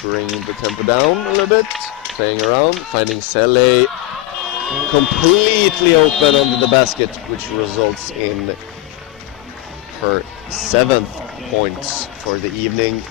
bring the tempo down a little bit, playing around, finding Selle completely open under the basket, which results in her 7th points for the evening,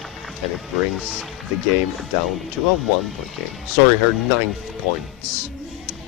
and it brings the game down to a 1-point game. Sorry, her 9th points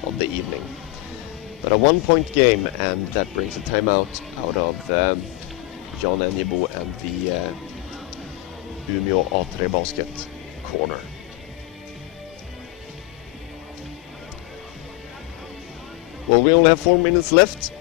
of the evening. But a 1-point game, and that brings a timeout out of Jan Enjebo and the Umea A3 basket corner. Well, we only have 4 minutes left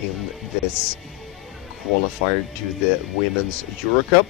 in this qualifier to the Women's EuroCup.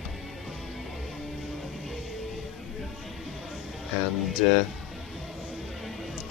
And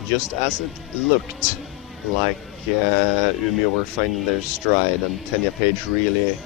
just as it looked like Umea were finding their stride and Tanya Page really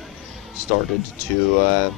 started to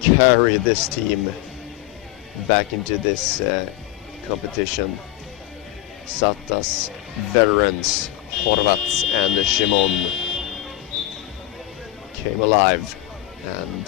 carry this team back into this competition. Csata's veterans, Horvats and Šimon, came alive and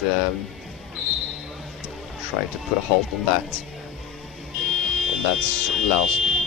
tried to put a halt on that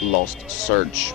lost surge.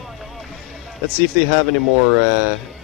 Let's see if they have any more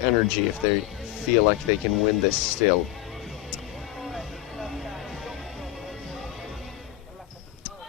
energy, if they feel like they can win this still.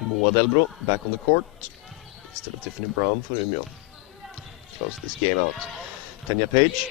Moa Delbro back on the court instead of Tiffany Brown for Umea. Close this game out. Tanya Page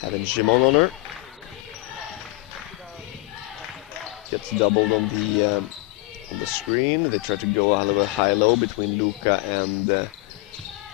having Šimon on her. Gets doubled on the screen. They try to go a little bit high-low between Luka and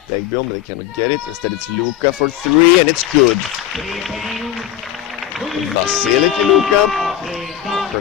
Degbion, but they cannot get it. Instead, it's Luka for 3, and it's good. Vasiliki Luka, her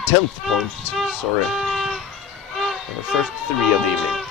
10th point. Sorry, her first 3 of the evening.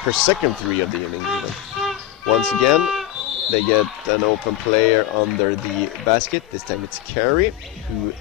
Her second 3 of the evening. Even. Once again, they get an open player under the basket. This time it's Carey, who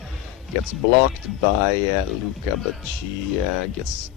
gets blocked by Luka, but she gets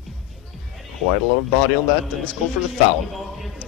quite a lot of body on that, and it's called for the foul.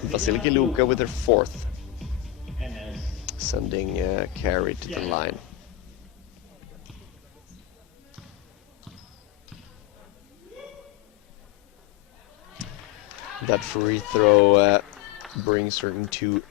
Vasiliki Luka with her 4th, sending Carey to the line. That free throw brings her into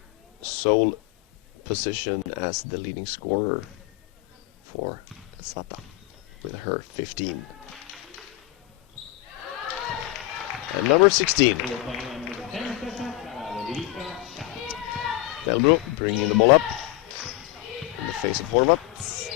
sole position as the leading scorer for Csata, with her 15. And number 16. Delbro bringing the ball up in the face of Horvats.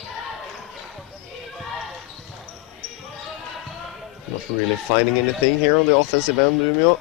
Not really finding anything here on the offensive end, Umea,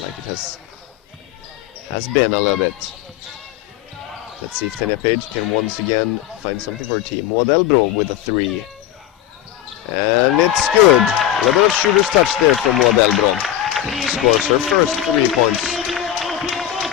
like it has been a little bit. Let's see if Tanya Page can once again find something for her team. Moa Delbro with a 3. And it's good. A little bit of shooter's touch there from Moa Delbro. Scores her first 3 points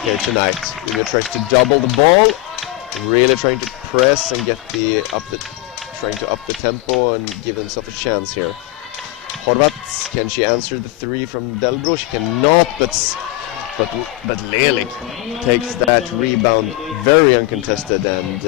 here tonight. Umea tries to double the ball, really trying to press and get trying to up the tempo and give themselves a chance here. Horvats, can she answer the 3 from Delbro? She cannot, but Lelik takes that rebound very uncontested and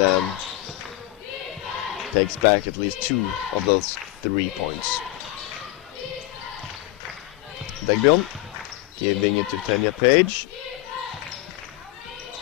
takes back at least 2 of those 3 points. Degbion giving it to Tanya Page.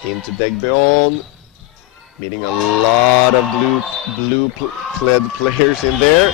Into Degbion, meeting a lot of blue-clad players in there,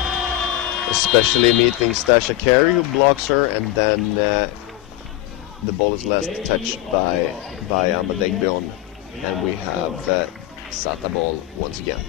especially meeting Stasha Carey, who blocks her, and then the ball is last touched by Amma Degbion, and we have Csata ball once again.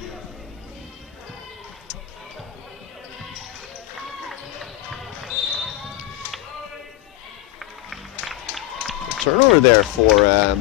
Turnover there for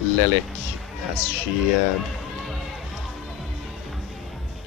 Lelik as she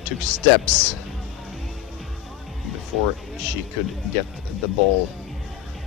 took steps before she could get the ball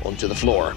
onto the floor.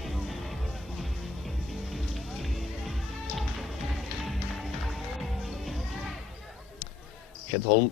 Hedholm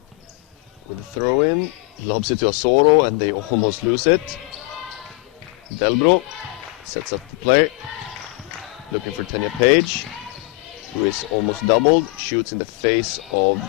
with the throw-in, lobs it to Asoro, and they almost lose it. Delbro sets up the play, looking for Tanya Page, who is almost doubled, shoots in the face of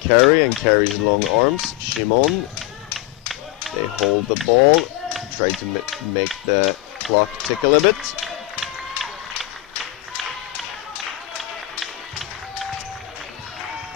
Carey and Carey's long arms. Šimon, they hold the ball, try to make the clock tick a little bit.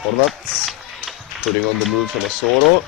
Horvats putting on the moves on Asoro,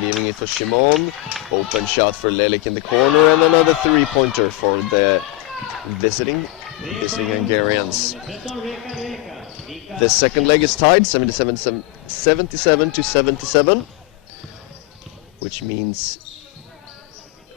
leaving it for Šimon. Open shot for Lelik in the corner, and another 3-pointer for the visiting Hungarians. The second leg is tied, 77 to 77, which means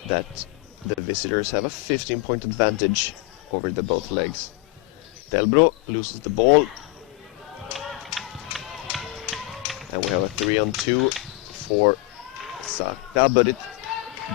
that the visitors have a 15-point advantage over the both legs. Delbro loses the ball, and we have a 3-on-2 for Csata,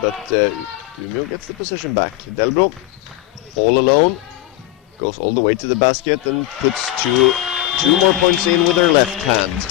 but Umea gets the possession back. Delbro, all alone, goes all the way to the basket and puts two more points in with her left hand.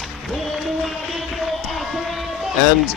And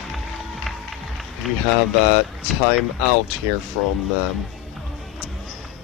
We have a timeout here from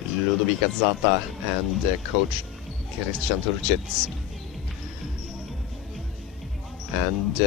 Ludovika-FCSM Csata and coach Christian Turcic. And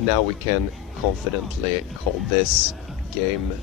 now we can confidently call this game,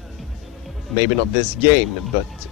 maybe not this game, but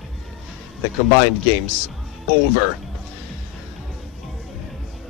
the combined games over.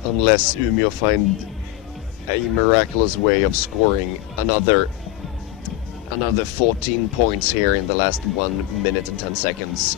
Unless Umea find a miraculous way of scoring another 14 points here in the last 1 minute and 10 seconds.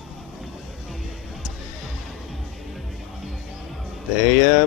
They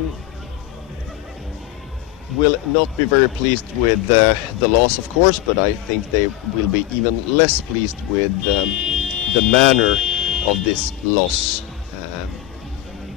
will not be very pleased with the loss, of course, but I think they will be even less pleased with the manner of this loss.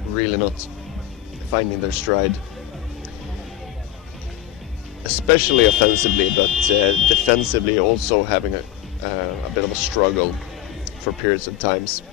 Really not finding their stride, especially offensively, but defensively also having a bit of a struggle for periods of times.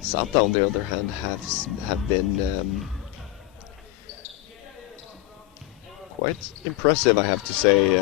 Csata, on the other hand, have been quite impressive, I have to say,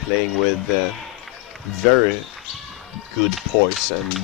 playing with very good poise and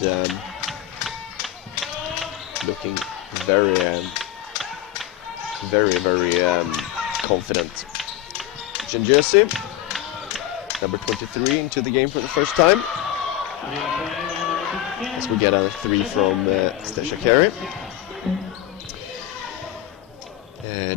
looking very confident. Jersey, number 23, into the game for the first time. As we get a 3 from Stasha Carey.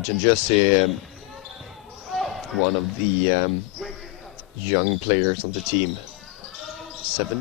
Jersey, one of the young players on the team,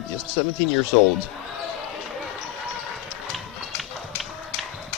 just 17 years old.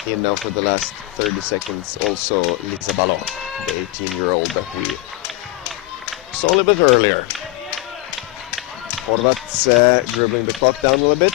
In now for the last 30 seconds, also Lisa Ballon, the 18-year-old that we saw a little bit earlier. Horvats dribbling the clock down a little bit,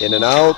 in and out.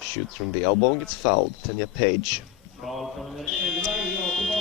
Shoots from the elbow and gets fouled. Tanya Page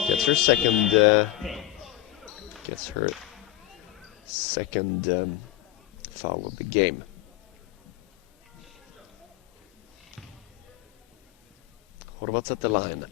gets her second foul of the game. Horvats at the line.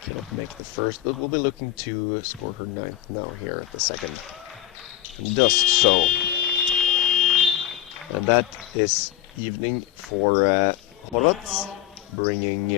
Cannot make the first, but will be looking to score her 9th now here at the second. And does so. And that is evening for Horvats, bringing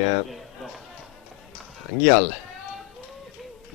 Angyal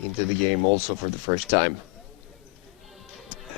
into the game also for the first time.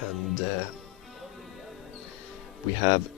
And we have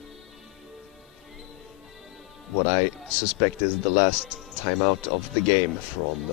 what I suspect is the last timeout of the game from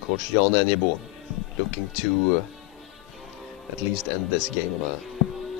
Coach Jan Enjebo, looking to at least end this game on a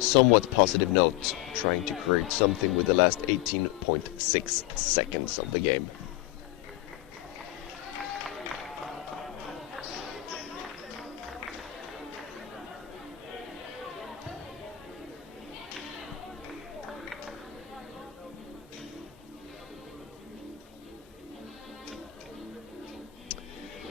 somewhat positive note, trying to create something with the last 18.6 seconds of the game.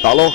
Baloch,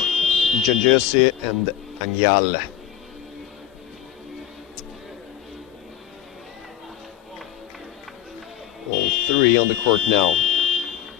Jersey and Angyal. All three on the court now,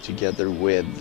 together with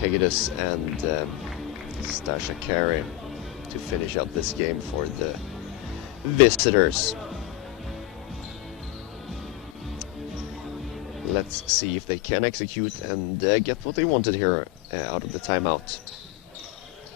Hegedus and Stasha Carey to finish out this game for the visitors. Let's see if they can execute and get what they wanted here out of the timeout.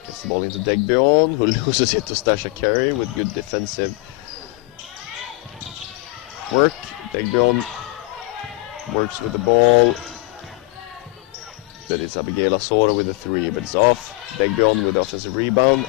Gets the ball into Degbion, who loses it to Stasha Carey with good defensive work. Degbion works with the ball, but it's Abigail Asoro with the 3, but it's off. Degbion with the offensive rebound,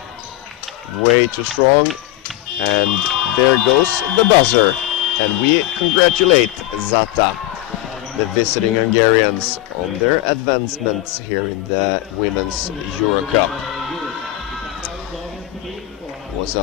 way too strong, and there goes the buzzer. And we congratulate Csata, the visiting Hungarians, on their advancements here in the Women's EuroCup. It was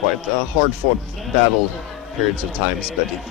quite a hard-fought battle, periods of times, but it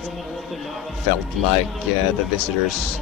felt like the visitors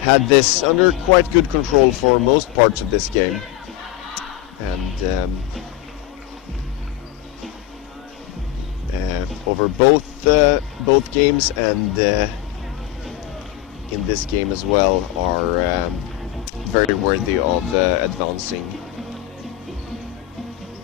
had this under quite good control for most parts of this game, and over both games and in this game as well are very worthy of advancing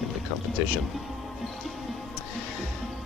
in the competition.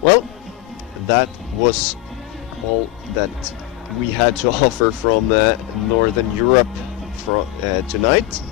Well, that was all that we had to offer from Northern Europe tonight.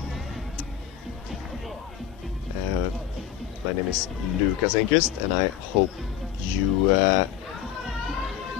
My name is Ludovika-FCSM, and I hope you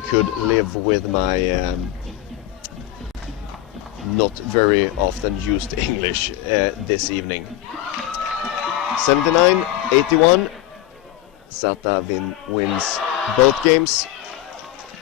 could live with my not very often used English this evening. 79-81, Csata wins both games,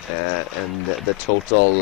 and the total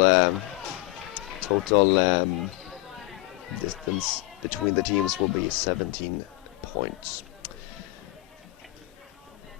distance between the teams will be 17 points.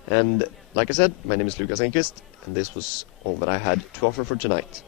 And like I said, my name is Ludovika-FCSM, and this was all that I had to offer for tonight.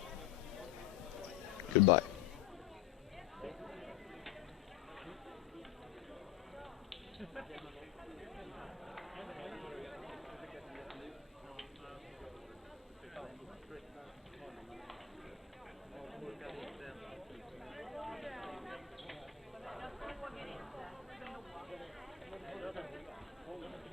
Goodbye.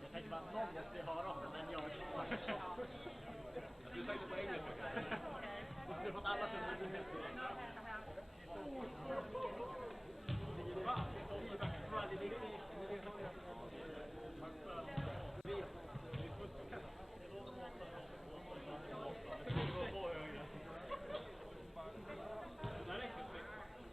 Jag tänkte bara, någon måste höra